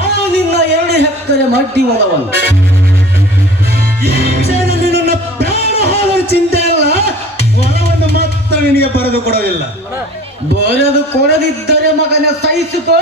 ಆ ನಿನ್ನ 2 ಎಕರೆ ಮಡ್ಡಿ ಹೊಲವನ್ನು. ಈ ವಿಷಯದಲ್ಲಿ ನನ್ನ ಪ್ರಾಣ ಹೋದ ಚಿಂತೆ ಇಲ್ಲ, ಹೊಲವನ್ನು ಮಾತ್ರ ನಿನಗೆ ಬರೆದು ಕೊಡೋದಿಲ್ಲ. ಬರೆದು ಕೊಡದಿದ್ದರೆ ಮಗನ ಸಹಿಸಿಕೋ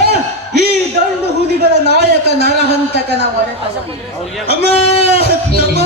ಈ ದಂಡು ಹುಲಿಗಳ ನಾಯಕ ನರಹಂತಕನ ಅಮ್ಮ, ತಮ್ಮ,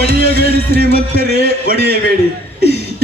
ಒಡೆಯಬೇಡಿ ಶ್ರೀಮಂತರೇ, ಒಡೆಯಬೇಡಿ.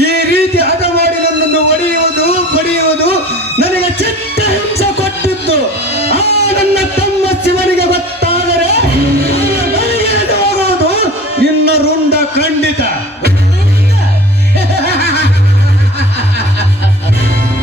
ಈ ರೀತಿ ಹಠ ಮಾಡಿ ನನ್ನನ್ನು ಒಡೆಯುವುದು ನನಗೆ ಚಿತ್ತ ಹಿಂಸೆ ಕೊಟ್ಟಿದ್ದು ಆ ನನ್ನ ತಮ್ಮ ಶಿವನಿಗೆ ಗೊತ್ತಾದರೆ ನನಗೆ ಹೋಗುವುದು ನಿನ್ನ ರುಂಡ ಖಂಡಿತ.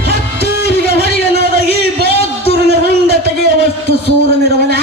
ಹತ್ತೂರಿಗೆ ಹೊಡೆಯನಾದ ಈ ಬೌದ್ಧನ ರುಂಡ ತೆಗೆಯುವಷ್ಟು ಸೂರನಿರುವನ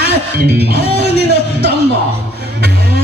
ಅವನಿನ ತಮ್ಮ.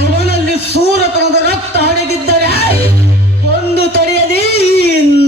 ಅವನಲ್ಲಿ ಸೂರತನದ ರಕ್ತ ಹಣಗಿದ್ದರೆ ಒಂದು ತಡೆಯಲಿ ಈ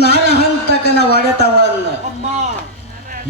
ನರಹಂತಕನ ಹೊಡೆತವನ್ನು.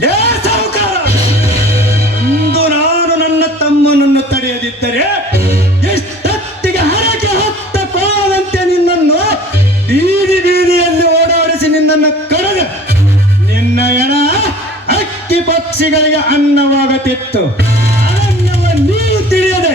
ಲೇ ಸಾಹುಕಾರ, ಇಂದು ನಾನು ನನ್ನ ತಮ್ಮನನ್ನು ತಡೆಯದಿದ್ದರೆ ಎಷ್ಟೊತ್ತಿಗೆ ಹರಕೆ ಹೊತ್ತು ಪಕ್ಷಿಗಳಿಗೆ ಅನ್ನವಾಗತಿತ್ತು. ಅರಣ್ಯವ ನೀವು ತಿಳಿಯದೆ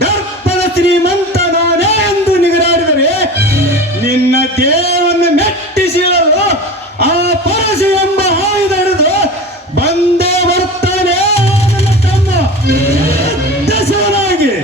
ದರ್ಪದ ಶ್ರೀಮಂತ ನಾನೇ ಎಂದು ನಿಗರಾಡಿದರೆ ನಿನ್ನ ದೇಹವನ್ನು ಮೆಟ್ಟಿಸಿರಲು ಆ ಪರಶು ಎಂಬ ಆಯುಧ ಹಿಡಿದು ಬಂದೇ ಬರ್ತಾನೆ ನನ್ನ ತಮ್ಮ ದಶವನಾಗಿ.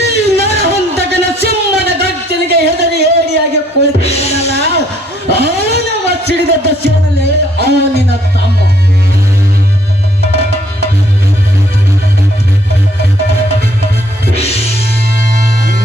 ಈ ನರಹಂತಕನ ಸಿಂಹದ ಗರ್ಜನೆಗೆ ಹೆದರಿ ಏಡಿಯಾಗಿ ಕುಳಿತಿದ್ದಾನಲ್ಲ, ಅವನ ಮಚ್ಚಿಡಿದ ದಶವನಲ್ಲಿ ಅವನಿನ ತಮ್ಮ.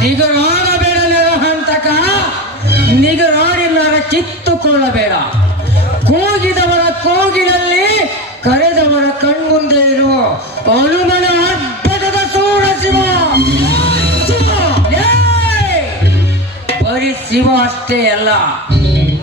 ನಿಗರಾಡಬೇಡ ನರಹಂತಕ, ನಿಗರಾಡಿ ನರ ಕಿತ್ತುಕೊಳ್ಳಬೇಡ. ಕೂಗಿದವರ ಕೂಗಿನಲ್ಲಿ ಕರೆದವರ ಕಣ್ಮುಂದೆ ಇರುವ ಹನುಮನ ಅಡ್ಡದ ಸೂರ ಶಿವ. ಬರೀ ಶಿವ ಅಷ್ಟೇ ಅಲ್ಲ,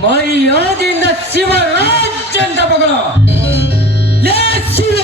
ಮರ್ಯಾದೆಯಿಂದ ಶಿವರಾಜ್ ಅಂತ ಮಗಳು. ಶಿವ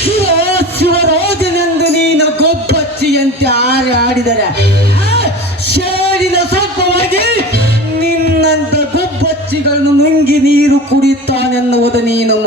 ಶಿವ ಶಿವರಾಜನೆಂದು ನೀನು ಗೊಬ್ಬಚ್ಚಿಯಂತೆ ಆಡಿದರೆ ಶೇರಿನ ಸ್ವಲ್ಪವಾಗಿ ನಿನ್ನಂತ ಗೊಬ್ಬಚ್ಚಿಗಳನ್ನು ನುಂಗಿ ನೀರು ಕುಡಿಯುತ್ತಾನೆನ್ನುವುದು ನೀನು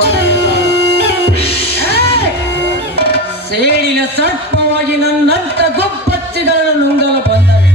ಸೇಡಿನ ಸರ್ಪವಾಗಿ ನನ್ನಂತ ಗೊಬ್ಬಚ್ಚಿಗಳನ್ನು ನುಂಗಲು ಬಂದರೆ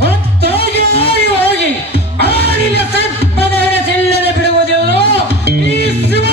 ಹೊತ್ತೋಗಿ ಓಡಿ ಹೋಗಿ ಆಡಿನ ಸರ್ಪದ ಸೆಲ್ಲದೆ ಬಿಡುವುದಿಲ್ಲ ಈ ಶಿವ.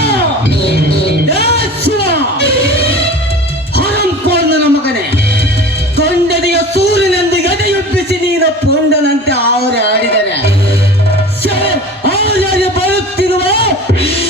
ಶಿವ ಹರಂಕೋರ್ನ ಮಗನೇ, ಕೊಂಡದೆಯ ಸೂರ್ಯನೆಂದು ಎದೆಯುಬ್ಬಿಸಿ ನೀನು ಪೊಂಡನಂತೆ ಅವರೇ ಆಡಿದರೆ ಅವರಿಗೆ ಬರುತ್ತಿರುವ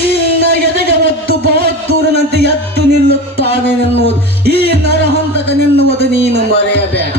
ನಿನ್ನ ಎದೆಗೆ ಒದ್ದು ಬಹದ್ದೂರನಂತೆ ಎದ್ದು ನಿಲ್ಲುತ್ತಾನೆ ಎನ್ನುವುದು ಈ ನರಹಂತಕ ನಿನ್ನುವುದು ನೀನು ಮರೆಯಬೇಡ.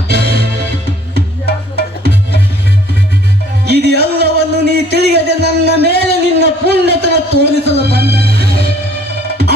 ಇದೆಲ್ಲವನ್ನು ನೀ ತಿಳಿಯದೆ ನನ್ನ ಮೇಲೆ ನಿನ್ನ ಪುಣ್ಯತನ ತೋರಿಸಲು ಬಂದ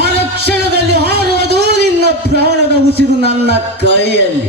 ಆ ಕ್ಷಣದಲ್ಲಿ ಹಾರುವುದು ನಿನ್ನ ಪ್ರಾಣದ ಉಸಿರು ನನ್ನ ಕೈಯಲ್ಲಿ.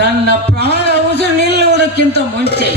ನನ್ನ ಪ್ರಾಣ ಉಸಿರು ನಿಲ್ಲುವುದಕ್ಕಿಂತ ಮುಂಚೆ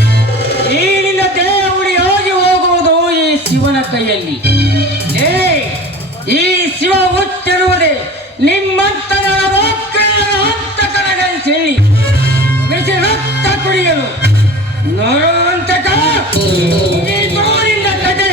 ಈ ನಿನ್ನ ದೇಹ ಉಳಿಯಾಗಿ ಹೋಗುವುದು ಈ ಶಿವನ ಕೈಯಲ್ಲಿ. ಈ ಶಿವ ಹುಟ್ಟಿರುವುದೇ ನಿಮ್ಮಂತರ ಹಂತಕರಗೈ ಸೇರಿ ಬಿಸಿ ರಕ್ತ ಕುಡಿಯಲು. ನರಹಂತಕ ಈ ದೂರಿನ ಕತೆ.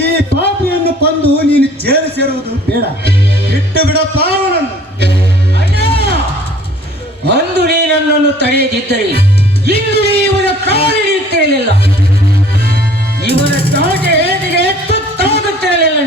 ಈ ಪಾಪಿಯನ್ನು ಕೊಂದು ನೀನು ಜೇಲು ಸೇರುವುದು ಬೇಡ. ಬಿಟ್ಟು ಬಿಡಪ್ಪ ಅವನನ್ನು. ಅಂದು ನೀ ನನ್ನನ್ನು ತಡೆಯದಿದ್ದರೆ ಇಂದು ನೀ ಇವನ ಕಾಲಿಡಿಯುತ್ತಿರಲಿಲ್ಲ, ಇವನ ಚಾಟೆ ಏಟಿಗೆ ತುತ್ತಾಗುತ್ತಿರಲಿಲ್ಲ.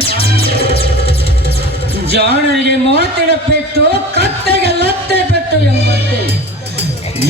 ಜಾಣರಿಗೆ ಮಾತಿನ ಪೆಟ್ಟು, ಕತ್ತೆಗೆ ಲತ್ತೆ ಪೆಟ್ಟು ಎಂಬಂತೆ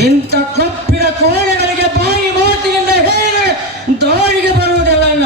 ಇಂಥ ಕಪ್ಪಿನ ಕೋಣೆಗಳಿಗೆ ಬಾಯಿ ಮಾತಿನಿಂದ ಹೇಗೆ ದಾಳಿಗೆ ಬರುವುದಿಲ್ಲ.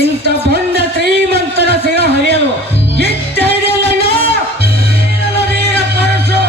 ಇಂಥ ಬಂದ ಶ್ರೀಮಂತರ ಸಿರ ಹರಿಯಲು ಇಟ್ಟಿರಲಿಲ್ಲ ವೀರ ಪರಶು.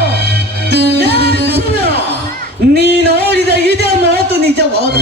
ನೀ ನೋಡಿದ ಇದೇ ಮಾತು ನಿಜವಾದ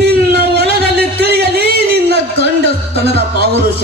ನಿನ್ನ ಹೊಲದಲ್ಲಿ ತಿಳಿಯಲಿ ನಿನ್ನ ಗಂಡಸ್ತನದ ಪೌರುಷ.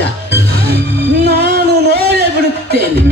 ನಾನು ನೋಡೇ ಬಿಡುತ್ತೇನೆ.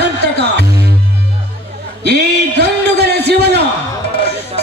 ಹಂತಕ ಈ ಗಂಡುಗರ ಶಿವನ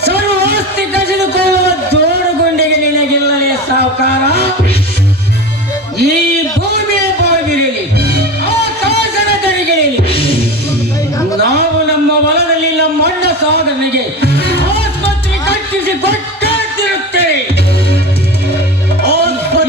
ಸರ್ವಾಸ್ತಿ ಕಸಿದುಕೊಳ್ಳುವ ಜೋಡುಗುಂಡಿಗೆ ನಿನಗಿಲ್ಲಲೇ ಸಾಹುಕಾರ. ಈ ಭೂಮಿಯ ಬಾಗಿರಲಿ, ಆಕಾಶದ ದರಿಗಿರಲಿ, ನಾವು ನಮ್ಮ ಹೊಲದಲ್ಲಿ ನಮ್ಮ ಅಣ್ಣ ಸಾಧನೆಗೆ ಆಸ್ಪತ್ರೆ ಕಟ್ಟಿಸಿ ಕೊಟ್ಟಿರುತ್ತೇವೆ.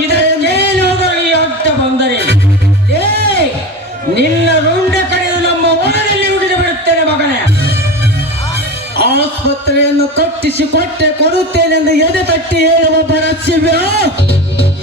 ಇದಕ್ಕೇನಾದರೂ ಅಡ್ಡ ಬಂದರೆ ನಿನ್ನ ರುಂಡ ಕಡೆದು ನಮ್ಮ ಹೊಲದಲ್ಲಿ ಉಳಿದು ಬಿಡುತ್ತೇನೆ ಮಗನೇ. ಆಸ್ಪತ್ರೆಯನ್ನು ಕಟ್ಟಿಸಿ ಕೊಡುತ್ತೇನೆಂದು ಎದೆ ತಟ್ಟಿ ಹೇಳುವ ಪರಶಿವ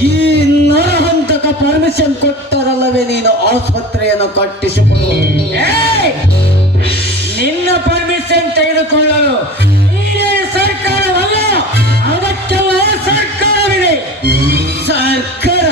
ಈ ನರಹಂತಕ ಪರ್ಮಿಷನ್ ಕೊಟ್ಟರಲ್ಲವೇ ನೀನು ಆಸ್ಪತ್ರೆಯನ್ನು ಕಟ್ಟಿಸಿಕೊಳ್ಳು. ನಿನ್ನ ಪರ್ಮಿಷನ್ ತೆಗೆದುಕೊಳ್ಳಲು ನೀನೇ ಸರ್ಕಾರವಲ್ಲ, ಅದಕ್ಕೆಲ್ಲ ಸರ್ಕಾರವಿದೆ. ಸರ್ಕಾರ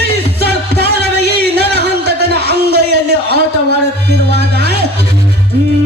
ಈ ಸರ್ಕಾರವೇ ಈ ನರಹಂತಕನ ಅಂಗೈಯಲ್ಲಿ ಆಟವಾಡುತ್ತಿರುವಾಗ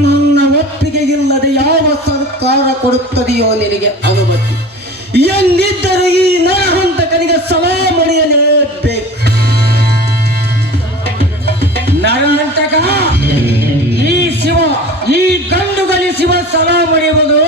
ನನ್ನ ಒಪ್ಪಿಗೆ ಇಲ್ಲದೆ ಯಾವ ಸರ್ಕಾರ ಕೊಡುತ್ತದೆಯೋ ನಿನಗೆ ಅನುಮತಿ ಎಂದಿದ್ದರೂ ಈ ನರಹಂತಕನಿಗೆ ಸಲಾ ಮಣಿಯಲೇಬೇಕು. ನರಹಂತಕ ಈ ಶಿವ, ಈ ಗಂಡುಗಲಿ ಶಿವ ಸಲಾ ಮಣಿಯುವುದು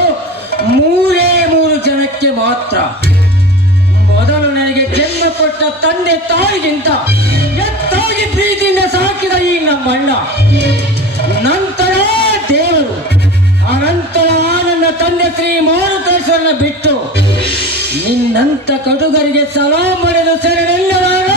3 ಜನಕ್ಕೆ ಮಾತ್ರ. ಮೊದಲು ನನಗೆ ಜನ್ಮ ಕೊಟ್ಟ ತಂದೆ ತಾಯಿಗಿಂತ ಪ್ರೀತಿಯಿಂದ ಸಾಕಿದ ಈ ನಮ್ಮಣ್ಣ, ನಂತರ ದೇವರು, ಅನಂತರ ನನ್ನ ತಂದೆ ಶ್ರೀ ಮಾರುತೇಶ್ವರನ ಬಿಟ್ಟು ನಿನ್ನಂತ ಕಟುಗರಿಗೆ ಸಲಾ ಮಾಡಿದ ಸೆರೆನೆಲ್ಲವಾಗ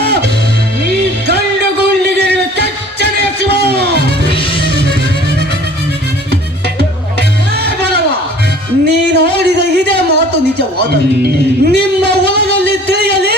ಈ ಗಂಡು ಗುಂಡಿಗೆ ಕೆಚ್ಚನೆಯ ಶಿವ. ನೀನು ಆಡಿದ ಇದೇ ಮಾತು ನಿಜವಾದ. ನಿಮ್ಮ ಹೊಲದಲ್ಲಿ ತಿಳಿಯಲಿ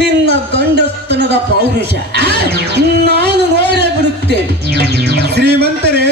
ನಿನ್ನ ಗಂಡಸ್ತನದ ಪೌರುಷ. ನಾನು ನೋಡೇ ಬಿಡುತ್ತೇನೆ. ಶ್ರೀಮಂತರೇ,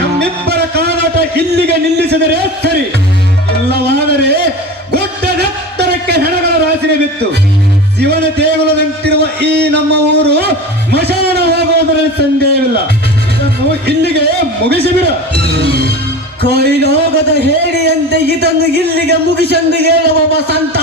ನಮ್ಮಿಬ್ಬರ ಕಾದಾಟ ಇಲ್ಲಿಗೆ ನಿಲ್ಲಿಸಿದರೆ ಸರಿ, ಇಲ್ಲವಾದರೆ ಗುಡ್ಡದೆತ್ತರಕ್ಕೆ ಹೆಣಗಳ ರಾಶಿನೇ ಬಿತ್ತು ಶಿವನ ದೇಗುಲದಂತಿರುವ ಈ ನಮ್ಮ ಊರು ಮಶಾನ ಹೋಗುವುದರಲ್ಲಿ ಸಂದೇಹವಿಲ್ಲ. ಇದನ್ನು ಇಲ್ಲಿಗೆ ಮುಗಿಸಿಬಿಡ. ಕೈಲೋಗದ ಹೇಡಿಯಂತೆ ಇದನ್ನು ಇಲ್ಲಿಗೆ ಮುಗಿಸೆಂದು ಹೇಳುವ ವಸಂತ,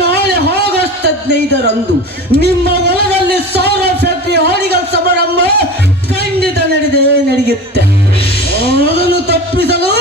ನಾಳೆ ಆಗಸ್ಟ್ 15ರಂದು ನಿಮ್ಮ ಹೊಲದಲ್ಲಿ 1000 ಫ್ಯಾಕ್ಟರಿ ಹಾಡಿಗಳ ಸಮಾರಂಭ ಖಂಡಿತ ನಡೆಯುತ್ತೆ. ಅದನ್ನು ತಪ್ಪಿಸಲು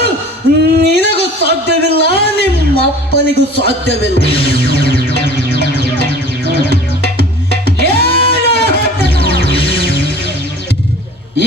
ನಿನಗೂ ಸಾಧ್ಯವಿಲ್ಲ, ನಿಮ್ಮ ಅಪ್ಪನಿಗೂ ಸಾಧ್ಯವಿಲ್ಲ.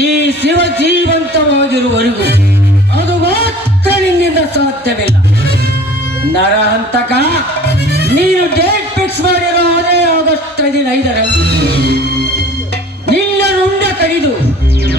ಈ ಶಿವ ಜೀವಂತವಾಗಿರುವವರೆಗೂ ಅದು ಮಾತ್ರ ನಿನ್ನಿಂದ ಸಾಧ್ಯವಿಲ್ಲ. ನರಹಂತಕ, ನೀನು ಡೇಟ್ ಫಿಕ್ಸ್ ಮಾಡಿರೋ ಅದೇ ಆಗಸ್ಟ್ 15ರಂದು ನಿನ್ನ ರುಂಡ ಕಡಿದು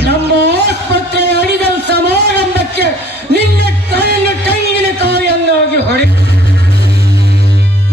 ನಮ್ಮ ಆಸ್ಪತ್ರೆ ಅಡಿದ ಸಮಾರಂಭಕ್ಕೆ ನಿನ್ನ ಕೈಯನ್ನು ತೆಂಗಿನಕಾಯಿಯನ್ನಾಗಿ ಹೊಡೆ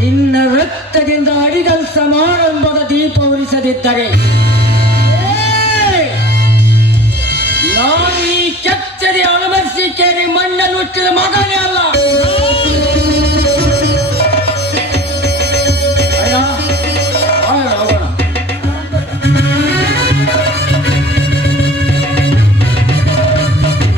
ನಿನ್ನ ರಕ್ತದಿಂದ ಅಡಿದ ಸಮಾರಂಭದ ದೀಪ ಉರಿಸದಿದ್ದರೆ ನಾನು ಈ ಕೆಚ್ಚರಿ ಅನುಭವಿಸಿದ್ದೇನೆ. ಮಣ್ಣನ್ನು ಹುಟ್ಟಿದ ಮಗನೇ ಅಲ್ಲ.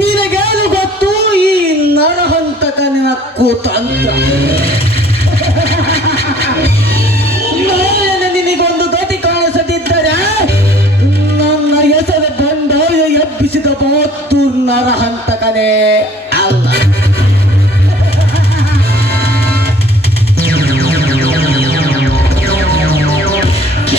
ನಿನಗೇನು ಗೊತ್ತು ಈ ನರಹಂತಕನ ಕೂತಂತ್ರ? ನಾಳೆ ನಿನಗೊಂದು ಗತಿ ಕಾಣಿಸದಿದ್ದರೆ ನನ್ನ ಹೆಸರು ಬಂಡಾಯ ಎಬ್ಬಿಸಿದ ಮಾತು ನರಹಂತಕನೇ.